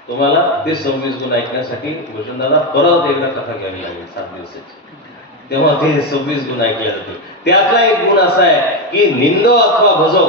तुम्हाला ते 26 गुण ऐकण्यासाठी भूषणदादा परत एकदा कथा घ्यावी लागेल 7 दिवसाची, तेव्हा ते 26 गुण ऐकले जातील. त्यातला एक गुण असा आहे की निंदो अथवा भजो,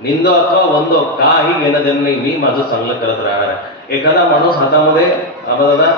निंदो अथवा वंदो काही घेणं देणं नाही, मी माझं चांगलं करत राहणार आहे. एखादा माणूस हातामध्ये दादा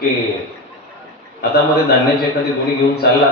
की हातामध्ये धान्याची एखादी गोणी घेऊन चालला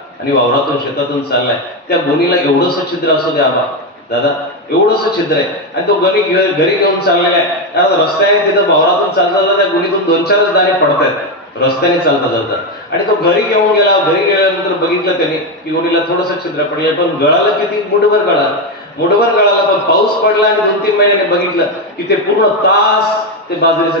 आणि वावरातून शेतातून चाललाय, त्या गोणीला एवढंसं छिद्र असू द्या आबा दादा, एवढंसं छिद्र आहे आणि तो गणी घरी घेऊन चाललेला आहे. आता रस्त्याने तिथं वावरातून चालता त्या गोणीतून 2-4 दाणे पडतायत रस्त्याने चालता चालता, आणि तो घरी घेऊन गेला. घरी गेल्यानंतर बघितलं त्याने की गोणीला थोडंसं छिद्र पडलं, पण गळालं किती, मुठभर गळालं, मुठभर गळाला. पण पाऊस पडला आणि 2-3 महिन्याने बघितलं की ते पूर्ण तास ते बाजरीचं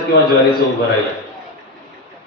किंवा ज्वारीचं उभं राहिलं.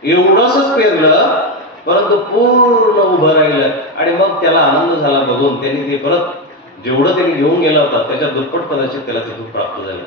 एवढंच पेरलं परंतु पूर्ण उभं राहिलं आणि मग त्याला आनंद झाला बघून. त्यांनी ते परत जेवढं त्यांनी घेऊन गेला होता त्याच्या दुप्पट कदाचित त्याला तिथून प्राप्त झालं.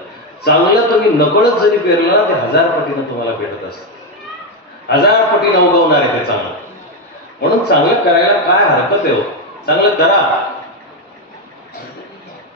चांगलं तुम्ही नकळत जरी पेरलं ना, ते 1000 पटीनं तुम्हाला भेटत असतं, 1000 पटीनं उगवणार आहे ते चांगलं. म्हणून चांगलं करायला काय हरकत आहे हो, चांगलं करा.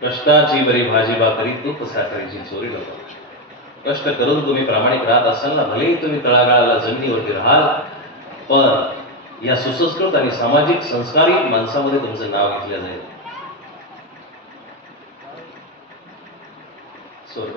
कष्टाची बरी भाजी भाकरी तूप साखरेची चोरी नको. कष्ट करून तुम्ही प्रामाणिक राहत असाल ना, भलेही तुम्ही तळागाळाला जमिनीवरती राहाल, पण या सुसंस्कृत आणि सामाजिक संस्कारी माणसामध्ये तुमचं नाव घेतलं जाईल. स्वर्ग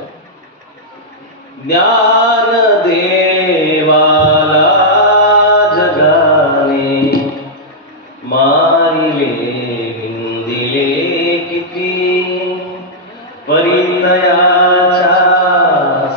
ज्ञान देवाला जगाने मारिले निंदिले किती, परिणयाच्या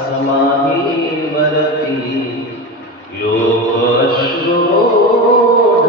समाधीवरती लोक अश्रू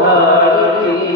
ढाळती.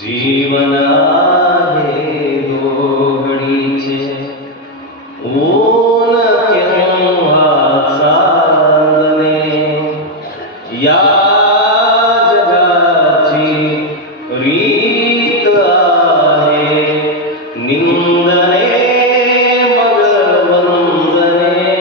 जीवन आहे दोघडीचे, ऊन केव्हा चांदणे, या जगाची रीत आहे निंदने मग वंदने.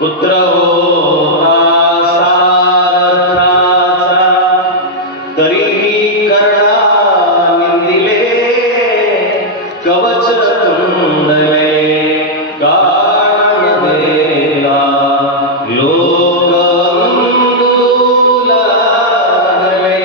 पुत्र होता सारथाचा तरीही कर्णा निंदिले, कवच तुंडले कान देला लोक अंदू लागले.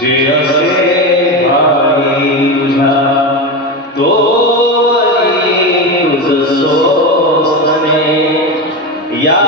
जे असे भाई तुझा तोवरी तुझ सोसणे, या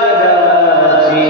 जगाची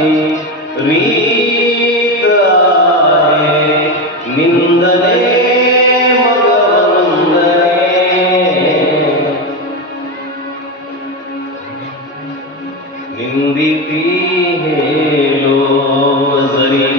रीत आहे निंदने मग वंदने. निंदिती हे लोक जरी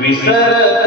विसरते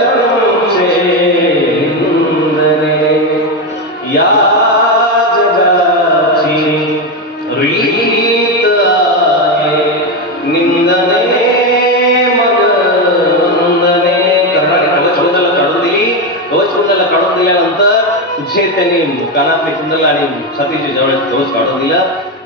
निंदने, या जगाची रीत आहे निंदने मग वंदने. कर्णाने कवचकुंडला काढून दिली. कवचकुंडला काढून दिल्यानंतर जे त्यांनी कानातले कुंडल आणि छातीचे जवळ कवच काढून दिलं,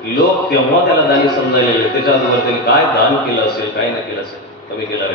लोक तेव्हा त्याला दानी समजायला. त्याच्या अगोदर त्यांनी काय दान केलं असेल, काय नाही केलं असेल, कमी केलं रे,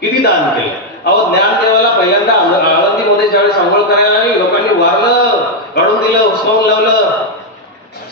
किती दान केलं. अहो ज्ञानदेवाला पहिल्यांदा आळंदीमध्ये ज्यावेळेस अंघोळ करायला आली, लोकांनी वारलं, काढून दिलं, हुसकावून लावलं.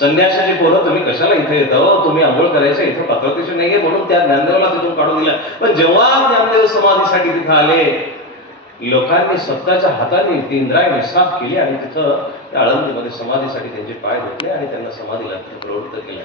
संन्यासाची पोरं तुम्ही कशाला इथे येतं, तुम्ही अंघोळ करायचं इथे पात्रतेचे नाहीये म्हणून त्या ज्ञानदेवाला तिथून काढून दिलं. पण जेव्हा ज्ञानदेव समाधीसाठी तिथं आले, लोकांनी स्वतःच्या हाताने ती इंद्रायणी साफ केली आणि तिथं त्या आळंदीमध्ये समाधीसाठी त्यांचे पाय धुतले आणि त्यांना समाधीला प्रवृत्त केलं.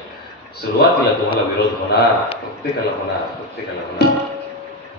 सुरुवातीला तुम्हाला विरोध होणार, प्रत्येकाला होणार, प्रत्येकाला होणार.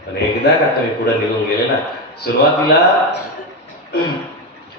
पण एकदा का तुम्ही पुढे निघून गेले ना, सुरुवातीला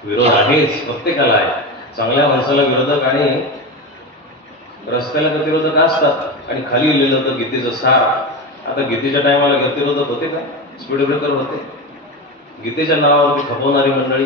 विरोध आहेच, प्रत्येकाला आहे. चांगल्या माणसाला विरोधक आणि रस्त्याला गतिरोधक असतात आणि खाली लिहिलं होतं गीतेचं सार. आता गीतेच्या टायमाला गतिरोधक होते का, स्पीड ब्रेकर होते? गीतेच्या नावावरती खपवणारी मंडळी.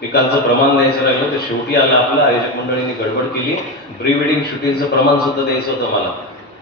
पिकांचं प्रमाण द्यायचं राहिलं तर शेवटी आलं आपलं. आयोजक मंडळींनी गडबड केली. प्री वेडिंग शूटिंगचं प्रमाण सुद्धा द्यायचं होतं मला.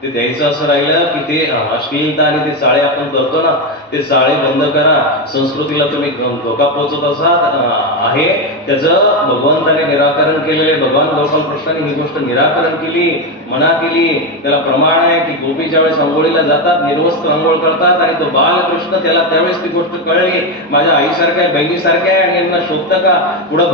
ते द्यायचं असं राहिलं की ते अश्लीलता आणि ते चाळे आपण करतो ना, ते चाळे बंद करा. संस्कृतीला तुम्ही धोका पोहोचत असाल आहे, त्याचं भगवंताने निराकरण केलेले, भगवान गौतम कृष्णाने ही गोष्ट निराकरण केली, मना केली. त्याला प्रमाण आहे की गोपी ज्यावेळेस आंघोळीला जातात, निर्वस्त्र आंघोळ करतात, आणि तो बालकृष्ण त्याला त्यावेळेस ती गोष्ट कळली, माझ्या आईसारख्या बहिणीसारख्या आहे, आणि यांना शोधतं का पुढं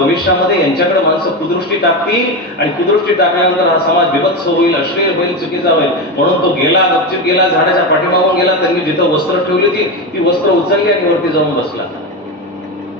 भविष्यामध्ये यांच्याकडे माणसं कुदृष्टी टाकतील, आणि कुदृष्टी टाकल्यानंतर हा समाज विभत्स होईल, अश्लील होईल, चुकीचा होईल. म्हणून तो गेला, गपचिप गेला, झाडाच्या पाठीमागून गेला. त्यांनी जिथं वस्त्र ठेवली ती वस्त्र उचलली आणि वरती जाऊन बसला.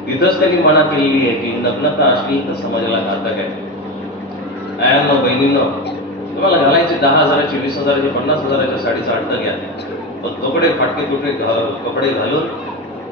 तिथंच त्यांनी मना केलेली आहे की नग्नता अश्लीलता समाजाला घातक आहे. आयांनो, बहिणींनो, तुम्हाला घालायची 10,000ची, 20,000ची, 50,000च्या साडीचा अड्ड घ्या, पण कपडे फाटके तुकडे कपडे घालून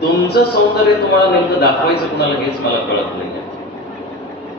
तुमचं सौंदर्य तुम्हाला नेमकं दाखवायचं कुणाला हेच मला कळत नाही.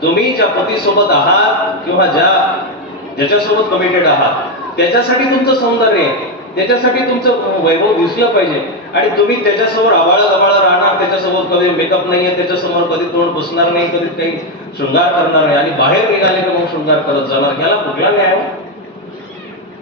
तुम्ही ज्या पतीसोबत आहात किंवा ज्याच्यासोबत कमिटेड आहात, त्याच्यासाठी तुमचं सौंदर्य आहे, त्याच्यासाठी तुमचं वैभव दिसलं पाहिजे. आणि तुम्ही त्याच्यासमोर आवाळं गबाळं राहणार, त्याच्यासमोर कधी मेकअप नाहीये, त्याच्यासमोर कधी तोंड पुसणार नाही, कधी काही शृंगार करणार नाही, आणि बाहेर निघाले की मग शृंगार करत जाणार. याला कुठला न्याय?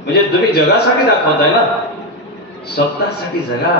म्हणजे तुम्ही जगासाठी दाखवताय ना. स्वतःसाठी जगा,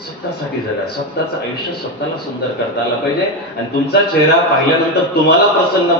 स्वतःसाठी जगा. स्वतःचं आयुष्य स्वतःला सुंदर करता आलं पाहिजे, आणि तुमचा चेहरा पाहिल्यानंतर तुम्हाला प्रसन्न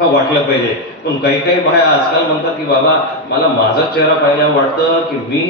वाटलं पाहिजे. पण काही बाया आजकाल म्हणतात की बाबा मला माझा चेहरा पाहिल्यावर वाटतं की मी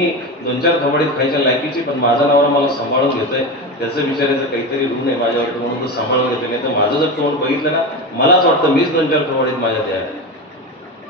2-4 थोबाडीत खायच्या लायकीची, पण माझा नवरा मला सांभाळून घेतोय, त्याचं विचारायचं काहीतरी ऋण आहे माझ्यावर, म्हणून तो सांभाळून घेतोय. नाही तर माझं जर तोंड बघितलं ना, मलाच वाटतं मीच 2-4 थोबाडीत माझ्या द्याव्या.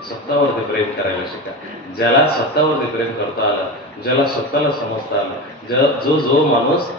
स्वतःवरती प्रेम करायला शिका. ज्याला स्वतःवरती प्रेम करता आलं, ज्याला स्वतःला समजता आलं, जो माणूस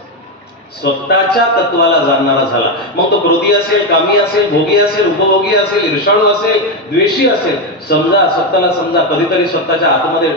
स्वतःच्या तत्वाला जाणणारा झाला, मग तो क्रोधी असेल, कामी असेल, भोगी असेल, उपभोगी असेल, ईर्षाळू असेल, द्वेषी असेल, समजा, स्वतःला समजा. कधीतरी स्वतःच्या आतमध्ये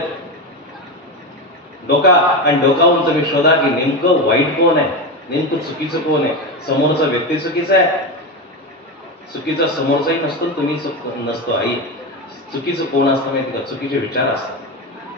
डोका, आणि डोकावून तुम्ही शोधा की नेमकं वाईट कोण आहे, नेमकं चुकीचं कोण आहे. समोरचा व्यक्ती चुकीचा आहे, चुकीचा समोरचाही नसतो, तुम्ही नसतो. आई, चुकीचं कोण असतं माहिती का? चुकीचे विचार असतात.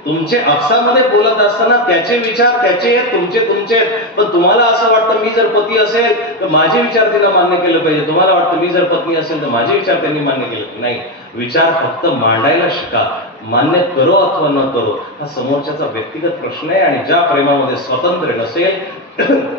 तुमचे आपसामध्ये बोलत असताना त्याचे विचार त्याचे, तुमचे. पण तुम्हाला असं वाटतं मी जर पती असेल तर माझे विचार तिला मान्य केलं पाहिजे, तुम्हाला वाटतं मी जर पत्नी असेल तर माझे विचार त्यांनी मान्य केले. नाही, विचार फक्त मांडायला शिका. मान्य करो अथवा न करो हा समोरच्याचा व्यक्तिगत प्रश्न आहे. आणि ज्या प्रेमामध्ये स्वातंत्र्य नसेल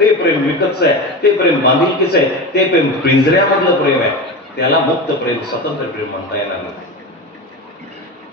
ते प्रेम विकतचं आहे, ते प्रेम बांधिलकीचं आहे, ते प्रेम पिंजऱ्यामधलं प्रेम आहे. त्याला मुक्त प्रेम, स्वतंत्र प्रेम म्हणता येणार नाही.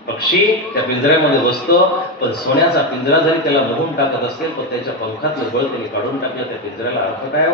पक्षी त्या पिंजऱ्यामध्ये बसतो, पण सोन्याचा पिंजरा जरी त्याला मोडून टाकत असेल, पण त्याच्या पंखातलं बळ त्यांनी काढून टाकलं. त्या पिंजऱ्याला अर्थ काय?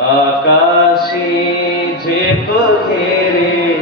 आकाशी झेप घेरे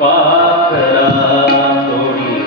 पाखरा तोडी.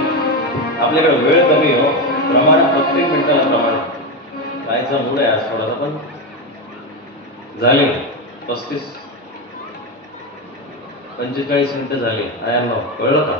आपल्याकडे वेळ कमी हो, प्रमाण प्रत्येक मिनिटाला प्रमाण. कायचा मूड आहे आज थोडासा, पण झाले 45 मिनिटं झाली. आयांनो, कळलं का?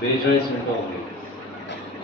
42 मिनिटं होऊन गेली.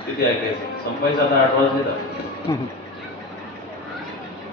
किती ऐकायचं? संपायचं आता 8 वाजले तर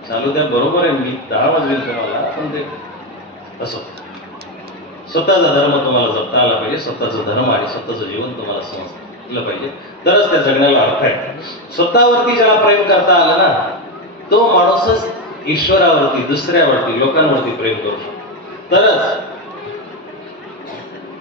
चालू द्या. बरोबर आहे, मी 10 वाजले तुम्हाला, पण ते असं स्वतःचा धर्म तुम्हाला जपता आला पाहिजे. स्वतःचा धर्म आणि स्वतःचं जीवन तुम्हाला समजलं पाहिजे, तरच त्या जगण्याला अर्थ आहे. स्वतःवरती ज्याला प्रेम करता आलं ना, तो माणूसच ईश्वरावरती, दुसऱ्यावरती, लोकांवरती प्रेम करू शकतो. तरच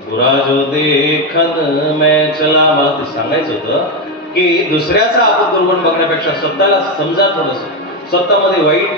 बुरा जो देखन मैं चला. मला ते सांगायचं होतं की दुसऱ्याचा आपण दुर्गुण बघण्यापेक्षा स्वतःला समजा थोडंसं. स्वतःमध्ये वाईट,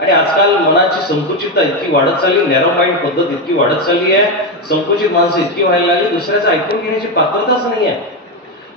आणि आजकाल मनाची संकुचितता इतकी वाढत चालली, नॅरो माइंड पद्धत इतकी वाढत चालली आहे, संकुचित माणसं इतकी व्हायला लागली, दुसऱ्याचं ऐकून घेण्याची पात्रताच नाही आहे.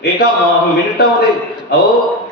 एका मिनिटामध्ये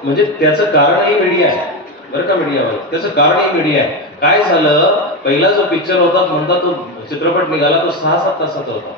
म्हणजे त्याचं कारणही मीडिया आहे बरं का. मीडियावर त्याचं कारणही मीडिया आहे. काय झालं, पहिला जो पिक्चर होता म्हणता, तो चित्रपट निघाला, तो 6-7 तासाचा होता.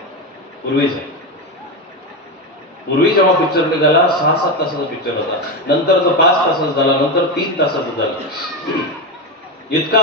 पूर्वी जेव्हा पिक्चर निघाला 6-7 तासाचा पिक्चर होता. नंतर तो 5 तासाचा झाला, नंतर 3 तासाचा झाला. इतका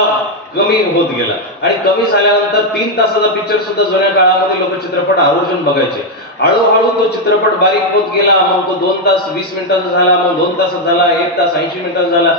कमी होत गेला. आणि कमी झाल्यानंतर 3 तासाचा पिक्चर सुद्धा जुन्या काळामध्ये लोक चित्रपट आवर्जून बघायचे. हळूहळू तो चित्रपट बारीक होत गेला. मग तो 2 तास 20 मिनिटाचा झाला, मग 2 तासाचा झाला, 1 तास 80 मिनिटाचा झाला,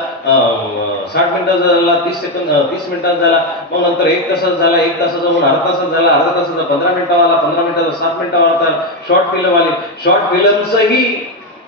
60 मिनिटाचा झाला, 30 मिनिटाचा झाला, मग नंतर 1 तासाचा झाला, 1 तासाचा होऊन अर्धा तासाचा झाला, अर्धा तासाचा 15 मिनिटावाला, 15 मिनिटाचा 7 मिनिटावाला. शॉर्ट फिल्म आली. शॉर्ट फिल्मचंही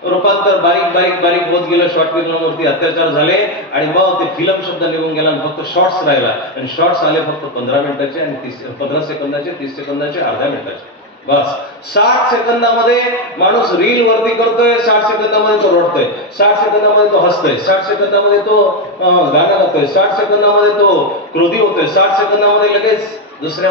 रूपांतर बारीक होत गेलं. शॉर्ट फिल्मवरती अत्याचार झाले, आणि मग ते फिल्म शब्द निघून गेला, आणि फक्त शॉर्ट्स राहिला. आणि शॉर्ट्स आले फक्त 15 मिनिटाचे, आणि 15 सेकंदाचे, 30 सेकंदाचे, अर्ध्या मिनिटाचे. बस 60 सेकंदामध्ये माणूस रील वरती करतोय, 60 सेकंदामध्ये तो रडतोय, 60 सेकंदामध्ये तो हसतोय, 60 सेकंदामध्ये तो गाणं गातोय, 60 सेकंदामध्ये तो क्रोधी होतोय, 60 सेकंदामध्ये लगेच दुसऱ्या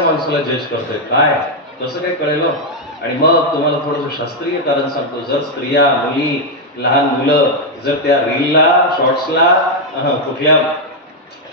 माणसाला जज करतोय. काय कसं काय कळेल? आणि मग तुम्हाला थोडंसं शास्त्रीय कारण सांगतो. जर स्त्रिया, मुली, लहान मुलं जर त्या रीलला, शॉर्ट्सला, कुठल्या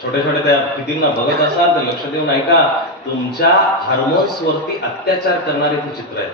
छोट्या छोट्या त्या फितींना बघत असाल तर लक्ष देऊन ऐका. तुमच्या हार्मोन्स वरती अत्याचार करणारे ते चित्र आहेत.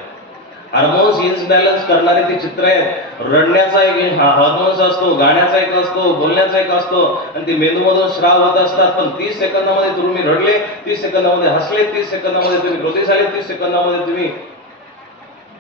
हार्मोन्स इन्बॅलन्स करणारे ते चित्र आहेत. रडण्याचा एक हार्मोन्स असतो, गाण्याचा एक असतो, बोलण्याचा एक असतो, आणि ते मेंदूमधून स्राव होत असतात. पण 30 सेकंदामध्ये तुम्ही रडले, 30 सेकंदामध्ये हसले, 30 सेकंदामध्ये तुम्ही क्रोधी झाले, 30 सेकंदामध्ये तुम्ही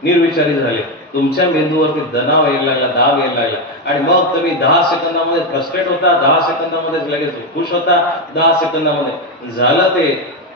निर्विचारी झाले. तुमच्या मेंदूवरती तणाव यायला लागला, दाब यायला लागला, आणि मग तुम्ही 10 सेकंदामध्ये फ्रस्ट्रेट होता, 10 सेकंदामध्ये लगेच खुश होता, 10 सेकंदामध्ये झालं ते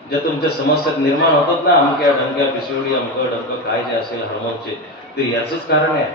ज्या तुमच्या समस्यात निर्माण होतात ना, अमक्या ढमक्या पिशवडी, अमकं डमकं काय जे असेल हार्मोनचे, ते याचंच कारण आहे.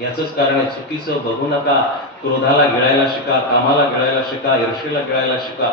याचंच कारण आहे. चुकीचं बघू नका. क्रोधाला गिळायला शिका, कामाला गिळायला शिका, ईर्ष्येला गिळायला शिका.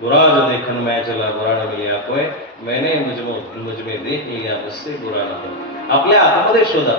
बुरा जो देखन मैं चला बुरा न मिला कोई, मैंने मुझ में देख लिया मुझसे बुरा न कोई. आपल्या आतमध्ये शोधा.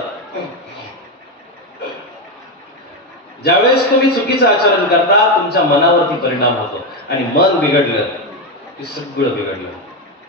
ज्यावेळेस तुम्ही चुकीचं आचरण करता तुमच्या मनावरती परिणाम होतो, आणि मन बिघडलं की सगळं बिघडलं.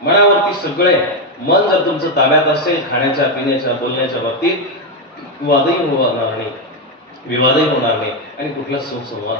मनावरती सगळे. मन जर तुमचं ताब्यात असेल, खाण्याच्या, पिण्याच्या, बोलण्याच्या बाबतीत वादही होणार नाही, विवादही होणार नाही, आणि कुठला सुसंवाद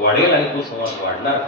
वाढेल आणि तो संवाद वाढणार.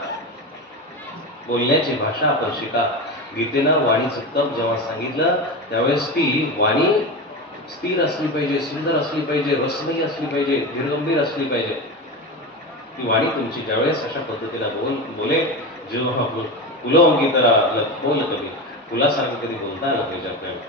बोलण्याची भाषा आपण शिका. गीतेनं वाणीचं तप जेव्हा सांगितलं त्यावेळेस ती वाणी स्थिर असली पाहिजे, सुंदर असली पाहिजे, रसमयी असली पाहिजे, धीरगंभीर असली पाहिजे. ती वाणी तुमची ज्यावेळेस अशा पद्धतीला बोले, जेव्हा फुलं की तर बोल कधी फुलासारखं कधी बोलता आलं पाहिजे आपल्याला.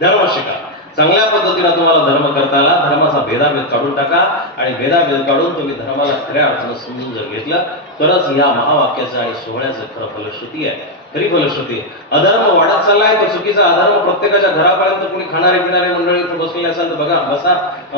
धर्म शिका. चांगल्या पद्धतीने तुम्हाला धर्म करता आला, धर्माचा भेदाभेद काढून टाका, आणि भेदाभेद काढून तुम्ही धर्माला खऱ्या अर्थानं समजून जर घेतलं तरच या महावाक्याचं आणि सोहळ्याचं खरं फलश्रुती आहे, खरी फलश्रुती. अधर्म वाढत चाललाय, तो चुकीचा अधर्म प्रत्येकाच्या घरापर्यंत कोणी खाणारे पिणारे मंडळी बसलेले असाल तर बघा,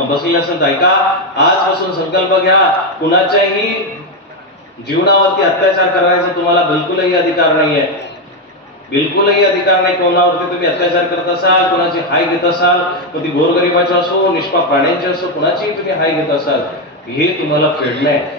बसलेले असाल तर ऐका. आजपासून संकल्प घ्या, कुणाच्याही जीवनावरती अत्याचार करायचा तुम्हाला बिलकुलही अधिकार नाहीये. बिलकुलही अधिकार नाही. कोणावरती तुम्ही अत्याचार करत असाल, कोणाची हाय घेत असाल, कधी गोरगरिबाची असो, निष्पाप प्राण्यांची असो, कुणाची तुम्ही हाय घेत असाल, हे तुम्हाला फेडणं आहे.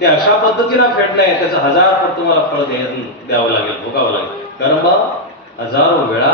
ते अशा पद्धतीनं फेडणं आहे, त्याचं 1000 पट तुम्हाला फळ द्यावं लागेल, भोगावं लागेल. कर्म 1000 वेळा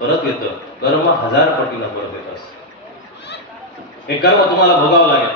परत येतं, कर्म 1000 पटीनं परत येत असतं. हे कर्म तुम्हाला भोगावं लागेल.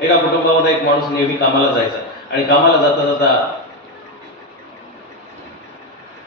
एका कुटुंबामध्ये एक माणूस नेहमी कामाला जायचा, आणि कामाला जाता जाता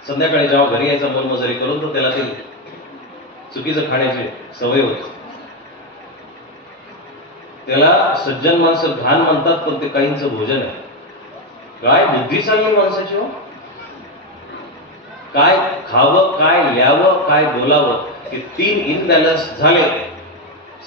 संध्याकाळी जेव्हा घरी यायचा मोलमजुरी करून, तर त्याला ते चुकीचं खाण्याची सवय होती. त्याला सज्जन माणसं घाण म्हणतात, पण ते काहींचं भोजन आहे. काय बुद्धी चालली माणसाची हो. काय खावं, काय लिहावं, काय बोलावं, हे 3 इनबॅलन्स झाले,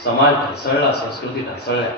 समाज ढासळला, संस्कृती ढासळल्या.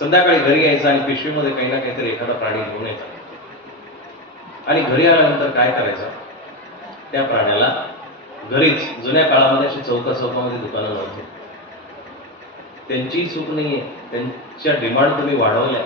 संध्याकाळी घरी यायचं आणि पिशवीमध्ये काही ना काहीतरी एखादा प्राणी घेऊन यायचा, आणि घरी आल्यानंतर काय करायचं, त्या प्राण्याला घरीच, जुन्या काळामध्ये अशी चौकामध्ये दुकानं नव्हती, त्यांची चूक नाहीये, त्यांच्या डिमांड तुम्ही वाढवल्या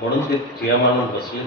म्हणून ते चिया मानून बसले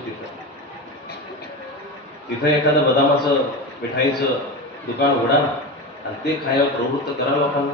तिथं एखादं बदामाचं, मिठाईचं दुकान उघडा ना, आणि ते खायला प्रवृत्त करा लोकांना.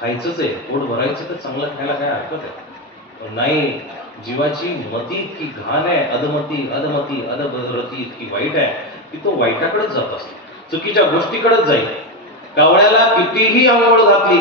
खायचंच आहे, पोट भरायचं तर चांगलं खायला काय हरकत आहे. नाही, जीवाची मती इतकी घाण आहे, अधमती अधरती इतकी वाईट आहे की तो वाईटाकडेच जात असतो, चुकीच्या गोष्टीकडेच जाईल. कावळ्याला कितीही आंघोळ घातली,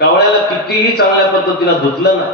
कावळ्याला कितीही चांगल्या पद्धतीनं धुतलं ना,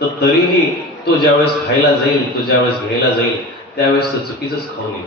तर तरीही तो ज्यावेळेस खायला जाईल, तो ज्यावेळेस घ्यायला जाईल, त्यावेळेस तो चुकीचंच खाऊन येईल,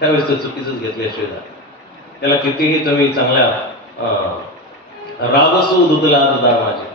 त्यावेळेस तो चुकीचंच घेतल्याशिवाय. त्याला कितीही तुम्ही चांगल्या रागसू धुतला दुधा माझे,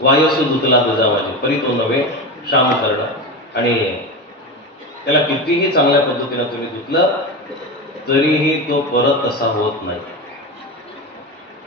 वायसू धुतला दुधा माझे, परी तो नव्हे श्याम करणं. आणि त्याला कितीही चांगल्या पद्धतीनं तुम्ही धुतलं तरीही तो परत तसा होत नाही.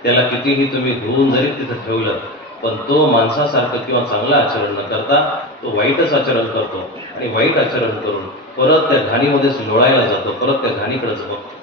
त्याला कितीही तुम्ही धुवून जरी तिथं ठेवलं, पण तो माणसासारखं किंवा चांगलं आचरण न करता तो वाईटच आचरण करतो, आणि वाईट आचरण करून परत त्या घाणीमध्येच लोळायला जातो, परत त्या घाणीकडेच बघतो.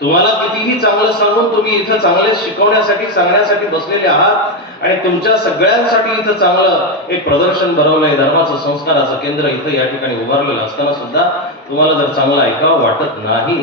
तुम्हाला कितीही चांगलं सांगून तुम्ही इथं चांगले शिकवण्यासाठी सांगण्यासाठी बसलेले आहात आणि तुमच्या सगळ्यांसाठी इथं चांगलं एक प्रदर्शन भरवलंय, धर्माचं संस्काराचं केंद्र इथं या ठिकाणी उभारलेलं असताना सुद्धा तुम्हाला जर चांगलं ऐकावं वाटत नाही,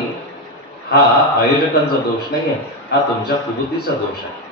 हा आयोजकांचा दोष नाहीये, हा तुमच्या कुबुद्धीचा दोष आहे.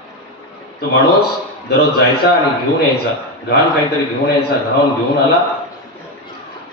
तो माणूस दररोज जायचा आणि घेऊन यायचा, घाण काहीतरी घेऊन यायचा, घरावून घेऊन आला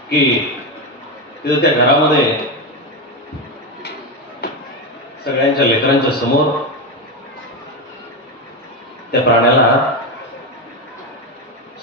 की तिथं त्या घरामध्ये सगळ्यांच्या लेकरांच्या समोर त्या प्राण्याला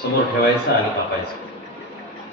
समोर ठेवायचं आणि कापायचं,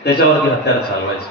त्याच्यावरती हत्यार चालवायचं.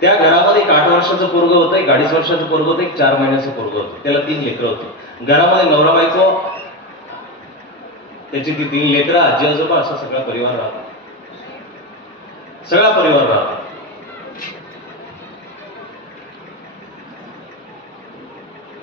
त्या घरामध्ये एक 8 वर्षाचं पोरगं होतं, एक 2.5 वर्षाचं पोरगं होतं, एक 4 महिन्याचं पोरगं होतं. त्याला 3 लेकरं होती. घरामध्ये नवरा बायको, त्याची ती 3 लेकरं, आजी आजोबा, असा सगळा परिवार राहतो. सगळा परिवार राहतो.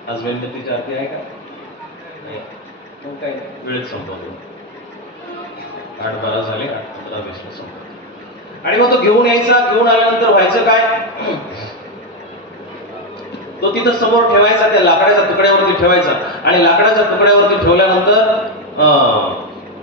आज मेणबत्तीची आरती आहे का? नाही. मग काय वेळेत संपवतो. 8:12 झाले, 8:15 संपवतो. आणि मग तो घेऊन यायचा, घेऊन आल्यानंतर व्हायचं काय, तो तिथं समोर ठेवायचा, त्या लाकडाच्या तुकड्यावरती ठेवायचा आणि लाकडाच्या तुकड्यावरती ठेवल्यानंतर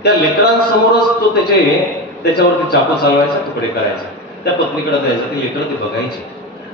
त्या लेकरांसमोरच तो त्याच्यावरती चाकू चालवायचा, तुकडे करायचा, त्या पत्नीकडे द्यायचा. ती लेकरं ती बघायची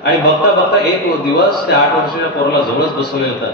आणि बघता बघता एक दिवस त्या 8 वर्षाच्या पोराला जवळच बसवलेलं होतं.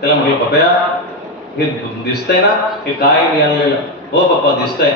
त्याला म्हटलं, पप्या हे दिसतंय ना, हे काय मी आणलेलं? हो पप्पा दिसतंय.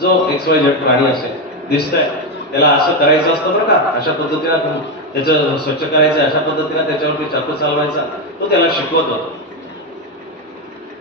जो XYZ प्राणी असेल दिसतंय, त्याला असं करायचं असतं बरं का, अशा पद्धतीनं त्याचं स्वच्छ करायचं, अशा पद्धतीनं त्याच्यावरती चाकू चालवायचा. तो त्याला शिकवत होता.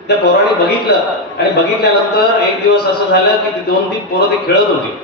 त्या पोराने बघितलं आणि बघितल्यानंतर एक दिवस असं झालं की ती 2-3 पोरं ती खेळत होती.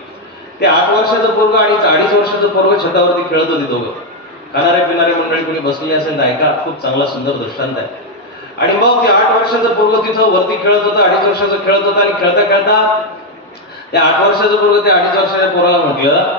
ते 8 वर्षाचं पोरगं आणि 2.5 वर्षाचं पोरगं छतावरती खेळत होती दोघं. खाणारे पिणारे मंडळी कोणी बसलेली असेल तर ऐका, खूप चांगला सुंदर दृष्टांत आहे. आणि मग ते 8 वर्षाचं पोरगं तिथं वरती खेळत होतं, 2.5 वर्षाचं खेळत होतं आणि खेळता खेळता त्या 8 वर्षाचं पोरगं त्या 2.5 वर्षाच्या पोराला म्हटलं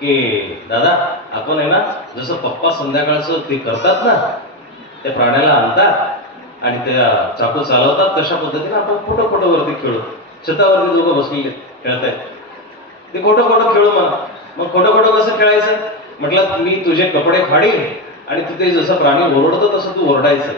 की दादा, आपण आहे ना जसं पप्पा संध्याकाळचं ते करतात ना, त्या प्राण्याला आणतात आणि त्या चाकू चालवतात, तशा पद्धतीने आपण खोटं खोटं वरती खेळू. छतावरती दोघं बसलेले खेळतायत, ते खोटं खोटं खेळू. मग खोटं खोटं कसं खेळायचं? म्हटलं, मी तुझे कपडे फाडीन आणि तू ते जसं प्राणी ओरडतो तसं तू ओरडायचं.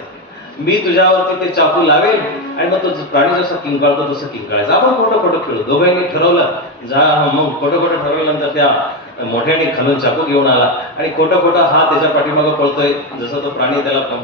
मी तुझ्यावरती ते चाकू लावेल आणि मग तो प्राणी जसं किंकाळतो तसं किंकाळायचं. आपण खोटं खोटं खेळू. दोघांनी ठरवलं. मग खोटं खोटं ठरवल्यानंतर त्या मोठ्याने खालून चाकू घेऊन आला आणि खोटं खोटं हा त्याच्या पाठीमागं पळतोय. जसं तो प्राणी त्याला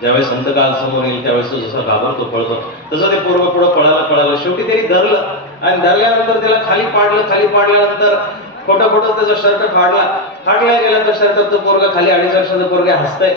ज्यावेळेस अंतकाल समोर येईल त्यावेळेस तो जसा घाबरतो पळतो, तसं ते पूर्व पुढं पळायला शेवटी त्यांनी धरलं आणि धरल्यानंतर त्याला खाली पाडल्यानंतर खोटं खोटं त्याचा शर्ट फाडला गेला. तर शर्टात तो पोरगा खाली 2.5 वर्षाचा पोरगा हसतंय.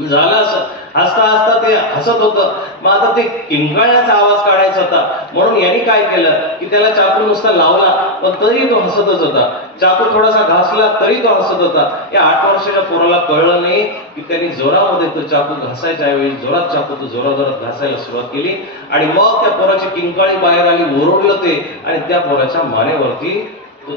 झालं असं हसता हसता ते हसत होतं. मग आता ते किंकाळण्याचा आवाज काढायचा होता, म्हणून यांनी काय केलं की त्याला चाकू नुसता लावला, पण तरी तो हसतच होता. चाकू थोडासा घासला तरी तो हसत होता. या 8 वर्षाच्या पोराला कळलं नाही की त्यांनी जोरामध्ये तो चाकू घासायच्या ऐवजी जोरात चाकू तो जोरात घासायला सुरुवात केली आणि मग त्या पोराची किंकाळी बाहेर आली, ओरडलं ते आणि त्या पोराच्या मानेवरती तो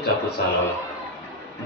चाकू चालवला.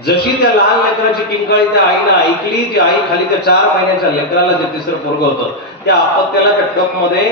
जशी त्या लहान लेकराची किंकाळी त्या आईनं ऐकली, ती आई खाली त्या 4 महिन्याच्या लेकराला जे तिसरं पोरगं होतं त्या आपत्याला त्या टपमध्ये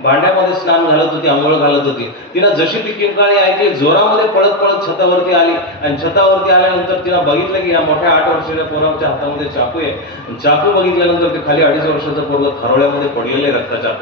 भांड्यामध्ये स्नान घालत होती, आंघोळ घालत होती. तिनं जशी ती किंकाळी ऐकली, जोरामध्ये पळत पळत छतावरती आली आणि छतावरती आल्यानंतर तिनं बघितलं की या मोठ्या 8 वर्षाच्या पोराच्या हातामध्ये चाकू आहे. चाकू बघितल्यानंतर ते खाली 2.5 वर्षाचं पोरगं खारोळ्यामध्ये पडलेले रक्ताच्या.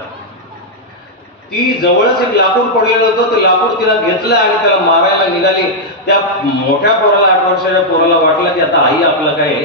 ती जवळच एक लाकूड पडलेलं होतं, ते लाकूड तिला घेतलं आणि त्याला मारायला निघाली. त्या मोठ्या पोराला 8 वर्षाच्या पोराला वाटलं की आता आई आपलं काय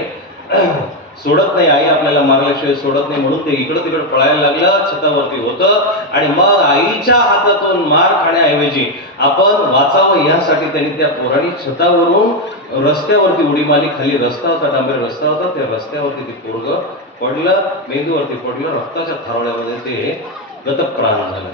सोडत नाही, आई आपल्याला मारल्याशिवाय सोडत नाही, म्हणून ते इकडं तिकडं पळायला लागलं. छतावरती होतं आणि मग आईच्या हातातून मार खाण्याऐवजी आपण वाचावं यासाठी त्यांनी त्या पोराने छतावरून रस्त्यावरती उडी मारली. खाली रस्ता होता, डांबरी रस्ता होता, त्या रस्त्यावरती ते पोरगं पडलं, मेंदूवरती पडलं, रक्ताच्या थारोळ्यामध्ये ते गतप्राण झालं.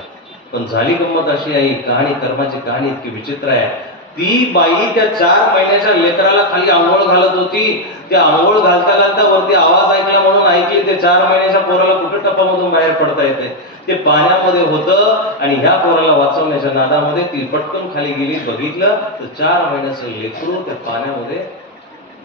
पण झाली गंमत अशी आहे, कहाणी कर्माची कहाणी इतकी विचित्र आहे. ती बाई त्या 4 महिन्याच्या लेकराला खाली आंघोळ घालत होती. त्या आंघोळ घालता वरती आवाज ऐकला म्हणून ऐकली. ते 4 महिन्याच्या पोराला कुठे टपामधून बाहेर पडता येते, ते पाण्यामध्ये होतं आणि ह्या पोराला वाचवण्याच्या नादामध्ये ती पटकन खाली गेली. बघितलं तर 4 महिन्याचं लेकरू त्या पाण्यामध्ये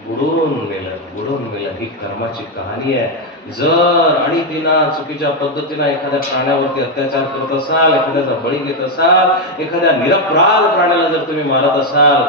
बुडून गेलं. ही कर्माची कहाणी आहे. जर अडीतीनं चुकीच्या पद्धतीनं एखाद्या प्राण्यावरती अत्याचार करत असाल, एखाद्याचा बळी घेत असाल, एखाद्या निरपराध प्राण्याला जर तुम्ही मारत असाल,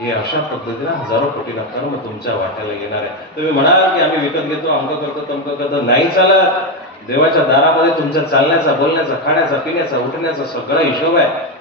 हे अशा पद्धतीने हजारो कोटीला कर्म तुमच्या वाट्याला येणार आहे. तुम्ही म्हणाल की आम्ही विकत घेतो, अमकं करतो, तमकं करतो, नाही चालत. देवाच्या दारामध्ये तुमच्या चालण्याचा, बोलण्याचा, खाण्याचा, पिण्याचा, उठण्याचा सगळा हिशोब आहे.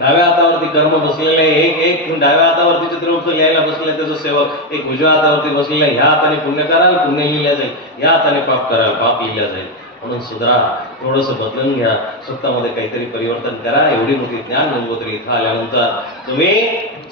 डाव्या हातावरती कर्म बसलेले, एक डाव्या हातावरती चित्रगुप्त लिहायला बसलेले त्याचं सेवक, एक उजव्या हातावरती बसलेला, ह्या हाताने पुण्य कराल पुण्य लिहिल्या जाईल, या हाताने पाप कराल पाप लिहिल्या जाईल. म्हणून सुद्धा थोडंसं बदलून घ्या, स्वतःमध्ये काहीतरी परिवर्तन करा. एवढी मोठी ज्ञान गंगोत्री इथं आल्यानंतर तुम्ही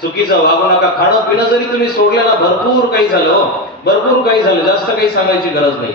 चुकीचं वागू नका. खाणं पिणं जरी तुम्ही सोडलं ना, भरपूर काही झालं, भरपूर काही झालं, जास्त काही सांगायची गरज नाही,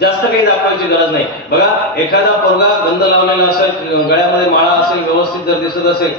जास्त काही दाखवायची गरज नाही. बघा, एखादा पोरगा गंध लावलेला असेल, गळ्यामध्ये माळा असेल, व्यवस्थित जर दिसत असेल,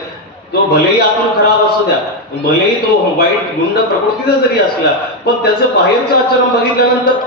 तो भलेही आतून खराब असू द्या, भलेही तो वाईट गुंड प्रकृतीचा जरी असला, पण त्याचं बाहेरचं आचरण बघितल्यानंतर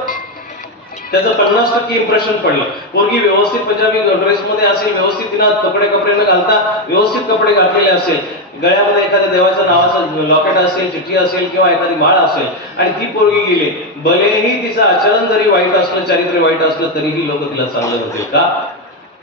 त्याचं 50% इम्प्रेशन पडलं. पोरगी व्यवस्थित पंजाबी ड्रेसमध्ये असेल, व्यवस्थित तिनं कपडे न घालता व्यवस्थित कपडे घातलेले असेल, गळ्यामध्ये एखाद्या देवाच्या नावाचं लॉकेट असेल, चिठ्ठी असेल किंवा एखादी माळ असेल, आणि ती पोरगी गेली, भलेही तिचं आचरण जरी वाईट असलं, चारित्र्य वाईट असलं, तरीही लोक तिला चांगलं म्हणतील. का?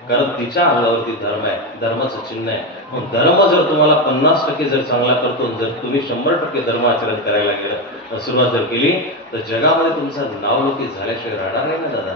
कारण तिच्या अंगावरती धर्म आहे, धर्माचं चिन्ह आहे. मग धर्म जर तुम्हाला 50% जर चांगला करतो, जर तुम्ही 100% धर्म आचरण करायला गेलं, सुरुवात जर केली, तर जगामध्ये तुमचं नावलौकिक झाल्याशिवाय राहणार नाही ना दादा.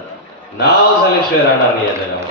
नाव झाल्याशिवाय राहणार नाही या जगावर.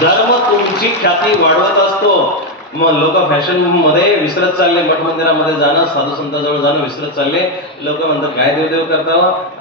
धर्म तुमची ख्याती वाढवत असतो. मग लोक फॅशन मध्ये विसरत चालले, मठ मंदिरामध्ये जाणं, साधू संतांजवळ जाणं विसरत चालले. लोक म्हणतात काय देवदेव करता,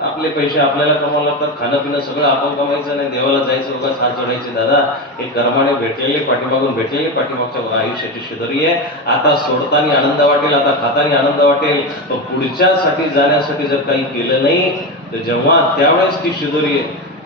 आपले पैसे आपल्याला कमावं लागतात, खाणं पिणं सगळं आपण कमायचं नाही, देवाला जायचं, उगाच हात जोडायचे. दादा, हे कर्माने भेटलेले, पाठीमागून भेटलेले, पाठीमागच्या आयुष्याची शिदोरी आहे. आता सोडताना आनंद वाटेल, आता खाताना आनंद वाटेल, पण पुढच्यासाठी जाण्यासाठी जर काही केलं नाही, तर जेव्हा त्यावेळेस ती शिदोरी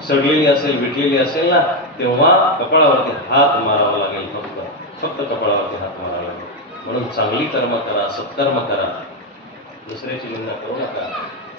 सडलेली असेल, विटलेली असेल ना, तेव्हा कपाळावरती हात मारावा लागेल. फक्त कपाळावरती हात मारावा लागेल. म्हणून चांगली कर्म करा, सत्कर्म करा, दुसऱ्याची निंदा करू नका,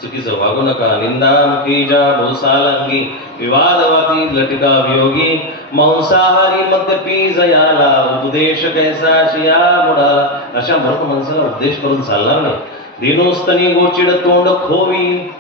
चुकीचं वागू नका. निंदा कीजा भूसालंगी, विवादवादी लटका वियोगी, मांसाहारी मद्यपी जयाला, उपदेश कैसा शिया मुडाला. अशा मूर्ख माणसाला उपदेश करून चालणार नाही. दिनोस्तनी गोचिड तोंड खोवी,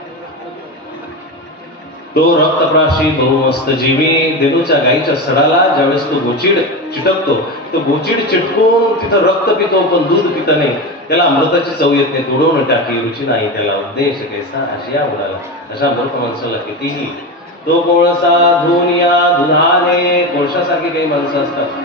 तो रक्तप्राशी बहुमस्त जीवी. देनूच्या गाईच्या सडाला ज्यावेळेस तो गोचिड चिटकतो, तो गोचिड चिटकून तिथं रक्त पितो, पण दूध पित नाही, त्याला अमृताची चव येत नाही, तोडवून टाकी रुची नाही त्याला, उपदेश कैसा आशिया उडाला. अशा मूर्ख माणसाला कितीही तो कोळसा धुनिया दुधाने, कोळशासारखी काही माणसं असतात,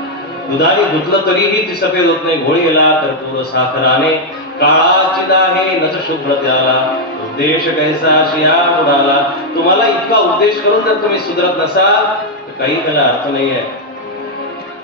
दुधाने धुतलं तरीही ती सफेद होत नाही, घोळीला कर्पूर साखराने, काळाची दाहे नच शुभ्र त्याला, उपदेश कैसा शिया उडाला. तुम्हाला इतका उपदेश करून जर तुम्ही सुधरत नसाल, तर काही त्याला अर्थ नाहीये,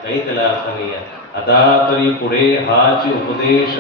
काही त्याला अर्थ नाहीये. आता तरी पुढे हाची उपदेश,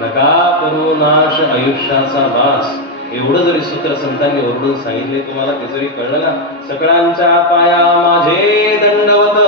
नका करू नाश आयुष्याचा वास. एवढं जरी सूत्र संतांनी ओरडून सांगितले तुम्हाला, ते जरी कळलं ना, सकळांच्या पाया माझे दंडवत.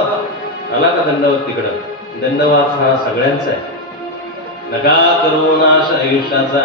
आला का दंडवत? तिकडं दंडवात हा सगळ्यांचा आहे. नका करू नाश आयुष्याचा,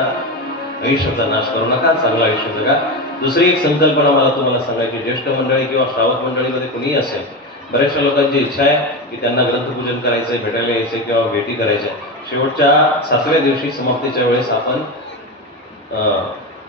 आयुष्याचा नाश करू नका, चांगलं आयुष्य जगा. दुसरी एक संकल्पना मला तुम्हाला सांगायची, ज्येष्ठ मंडळी किंवा श्रावक मंडळीमध्ये कुणीही असेल, बऱ्याचशा लोकांची इच्छा आहे की त्यांना ग्रंथपूजन करायचंय, भेटायला यायचंय किंवा भेटी करायच्या. शेवटच्या 7व्या दिवशी समाप्तीच्या वेळेस आपण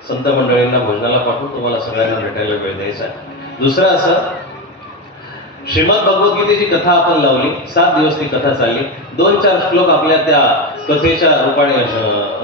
संत मंडळींना भोजनाला पाठवून तुम्हाला सगळ्यांना भेटायला वेळ द्यायचा आहे. दुसरं असं, श्रीमद भगवद्गीतेची कथा आपण लावली, 7 दिवस ती कथा चालली, 2-4 श्लोक आपल्या त्या कथेच्या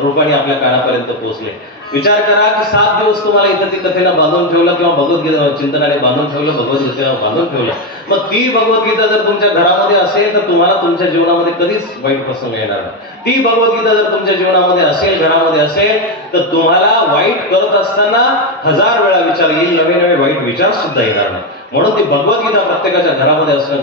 रूपाने आपल्या कानापर्यंत पोहोचले. विचार करा की 7 दिवस तुम्हाला इथं ती कथेला बांधून ठेवलं किंवा भगवद्गीता चिंतनाने बांधून ठेवलं, भगवद्गीतेला बांधून ठेवलं. मग ती भगवद्गीता जर तुमच्या घरामध्ये असेल तर तुम्हाला तुमच्या जीवनामध्ये कधीच वाईट प्रसंग येणार नाही. ती भगवद्गीता जर तुमच्या जीवनामध्ये असेल, घरामध्ये असेल, तर तुम्हाला वाईट करत असताना 1000 वेळा विचार येईल, नवे वाईट विचार सुद्धा येणार नाही. म्हणून ती भगवद्गीता प्रत्येकाच्या घरामध्ये असणं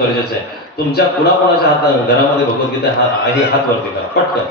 गरजेचं आहे. तुमच्या कुणाकुणाच्या घरामध्ये भगवद्गीता आहे? हात वरती करा पटकन.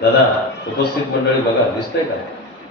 दादा, उपस्थित मंडळी बघा, दिसतंय का?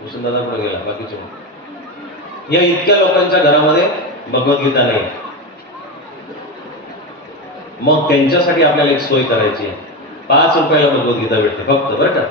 भूषण दादा पुढे गेला, बाकीचे या इतक्या लोकांच्या घरामध्ये भगवद्गीता नाही. मग त्यांच्यासाठी आपल्याला एक सोय करायची आहे. 5 रुपयाला भगवद्गीता भेटते फक्त, बरं का?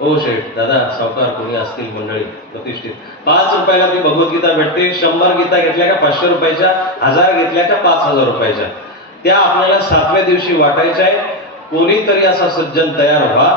हो शेठ, दादा, सावकार कोणी असतील मंडळी प्रतिष्ठित, 5 रुपयाला ती भगवद्गीता भेटते. 100 गीता घेतल्या का 500 रुपयाच्या, 1000 घेतल्या का 5000 रुपयाच्या. त्या आपल्याला 7व्या दिवशी वाटायच्या आहे. कोणीतरी असा सज्जन तयार व्हा,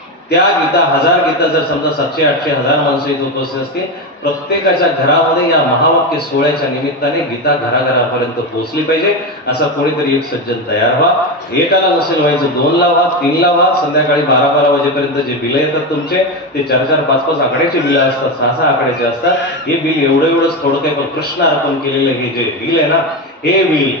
त्या गीता 1000 गीता जर समजा 700 800 1000 माणसं इथे उपस्थित असतील, प्रत्येकाच्या घरामध्ये या महावाक्य सोहळ्याच्या निमित्ताने गीता घराघरापर्यंत पोहोचली पाहिजे. असा कोणीतरी एक सज्जन तयार व्हा. एकाला नसेल व्हायचं 2ला व्हा, 3ला व्हा. संध्याकाळी 12-12 वाजेपर्यंत जे बिलं येतात तुमचे ते 4-4 5-5 आकड्याचे बिलं असतात, 6-6 आकड्याचे असतात. हे बिल एवढंच थोडं काही, पण कृष्ण अर्पण केलेलं हे जे बिल आहे ना, हे बिल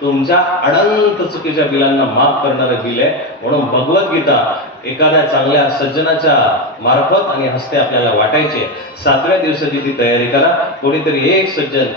तुमच्या अनंत चुकीच्या बिलांना माफ करणारं बिल आहे. म्हणून भगवद्गीता एखाद्या चांगल्या सज्जनाच्या मार्फत आणि हस्ते आपल्याला वाटायचे. 7व्या दिवसाची ती तयारी करा. कोणीतरी एक सज्जन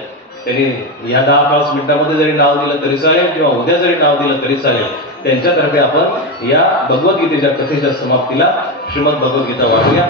त्यांनी या 10-5 मिनिटांमध्ये जरी नाव दिलं तरी चालेल, किंवा उद्या जरी नाव दिलं तरी चालेल, त्यांच्यातर्फे आपण या भगवद्गीतेच्या कथेच्या समाप्तीला श्रीमद भगवद्गीता वाटूया,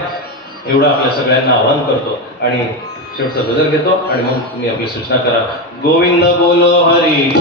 एवढं आपल्या सगळ्यांना आवाहन करतो. आणि शेवटचा गजर घेतो आणि मग तुम्ही आपली सूचना करा. गोविंद बोलो हरी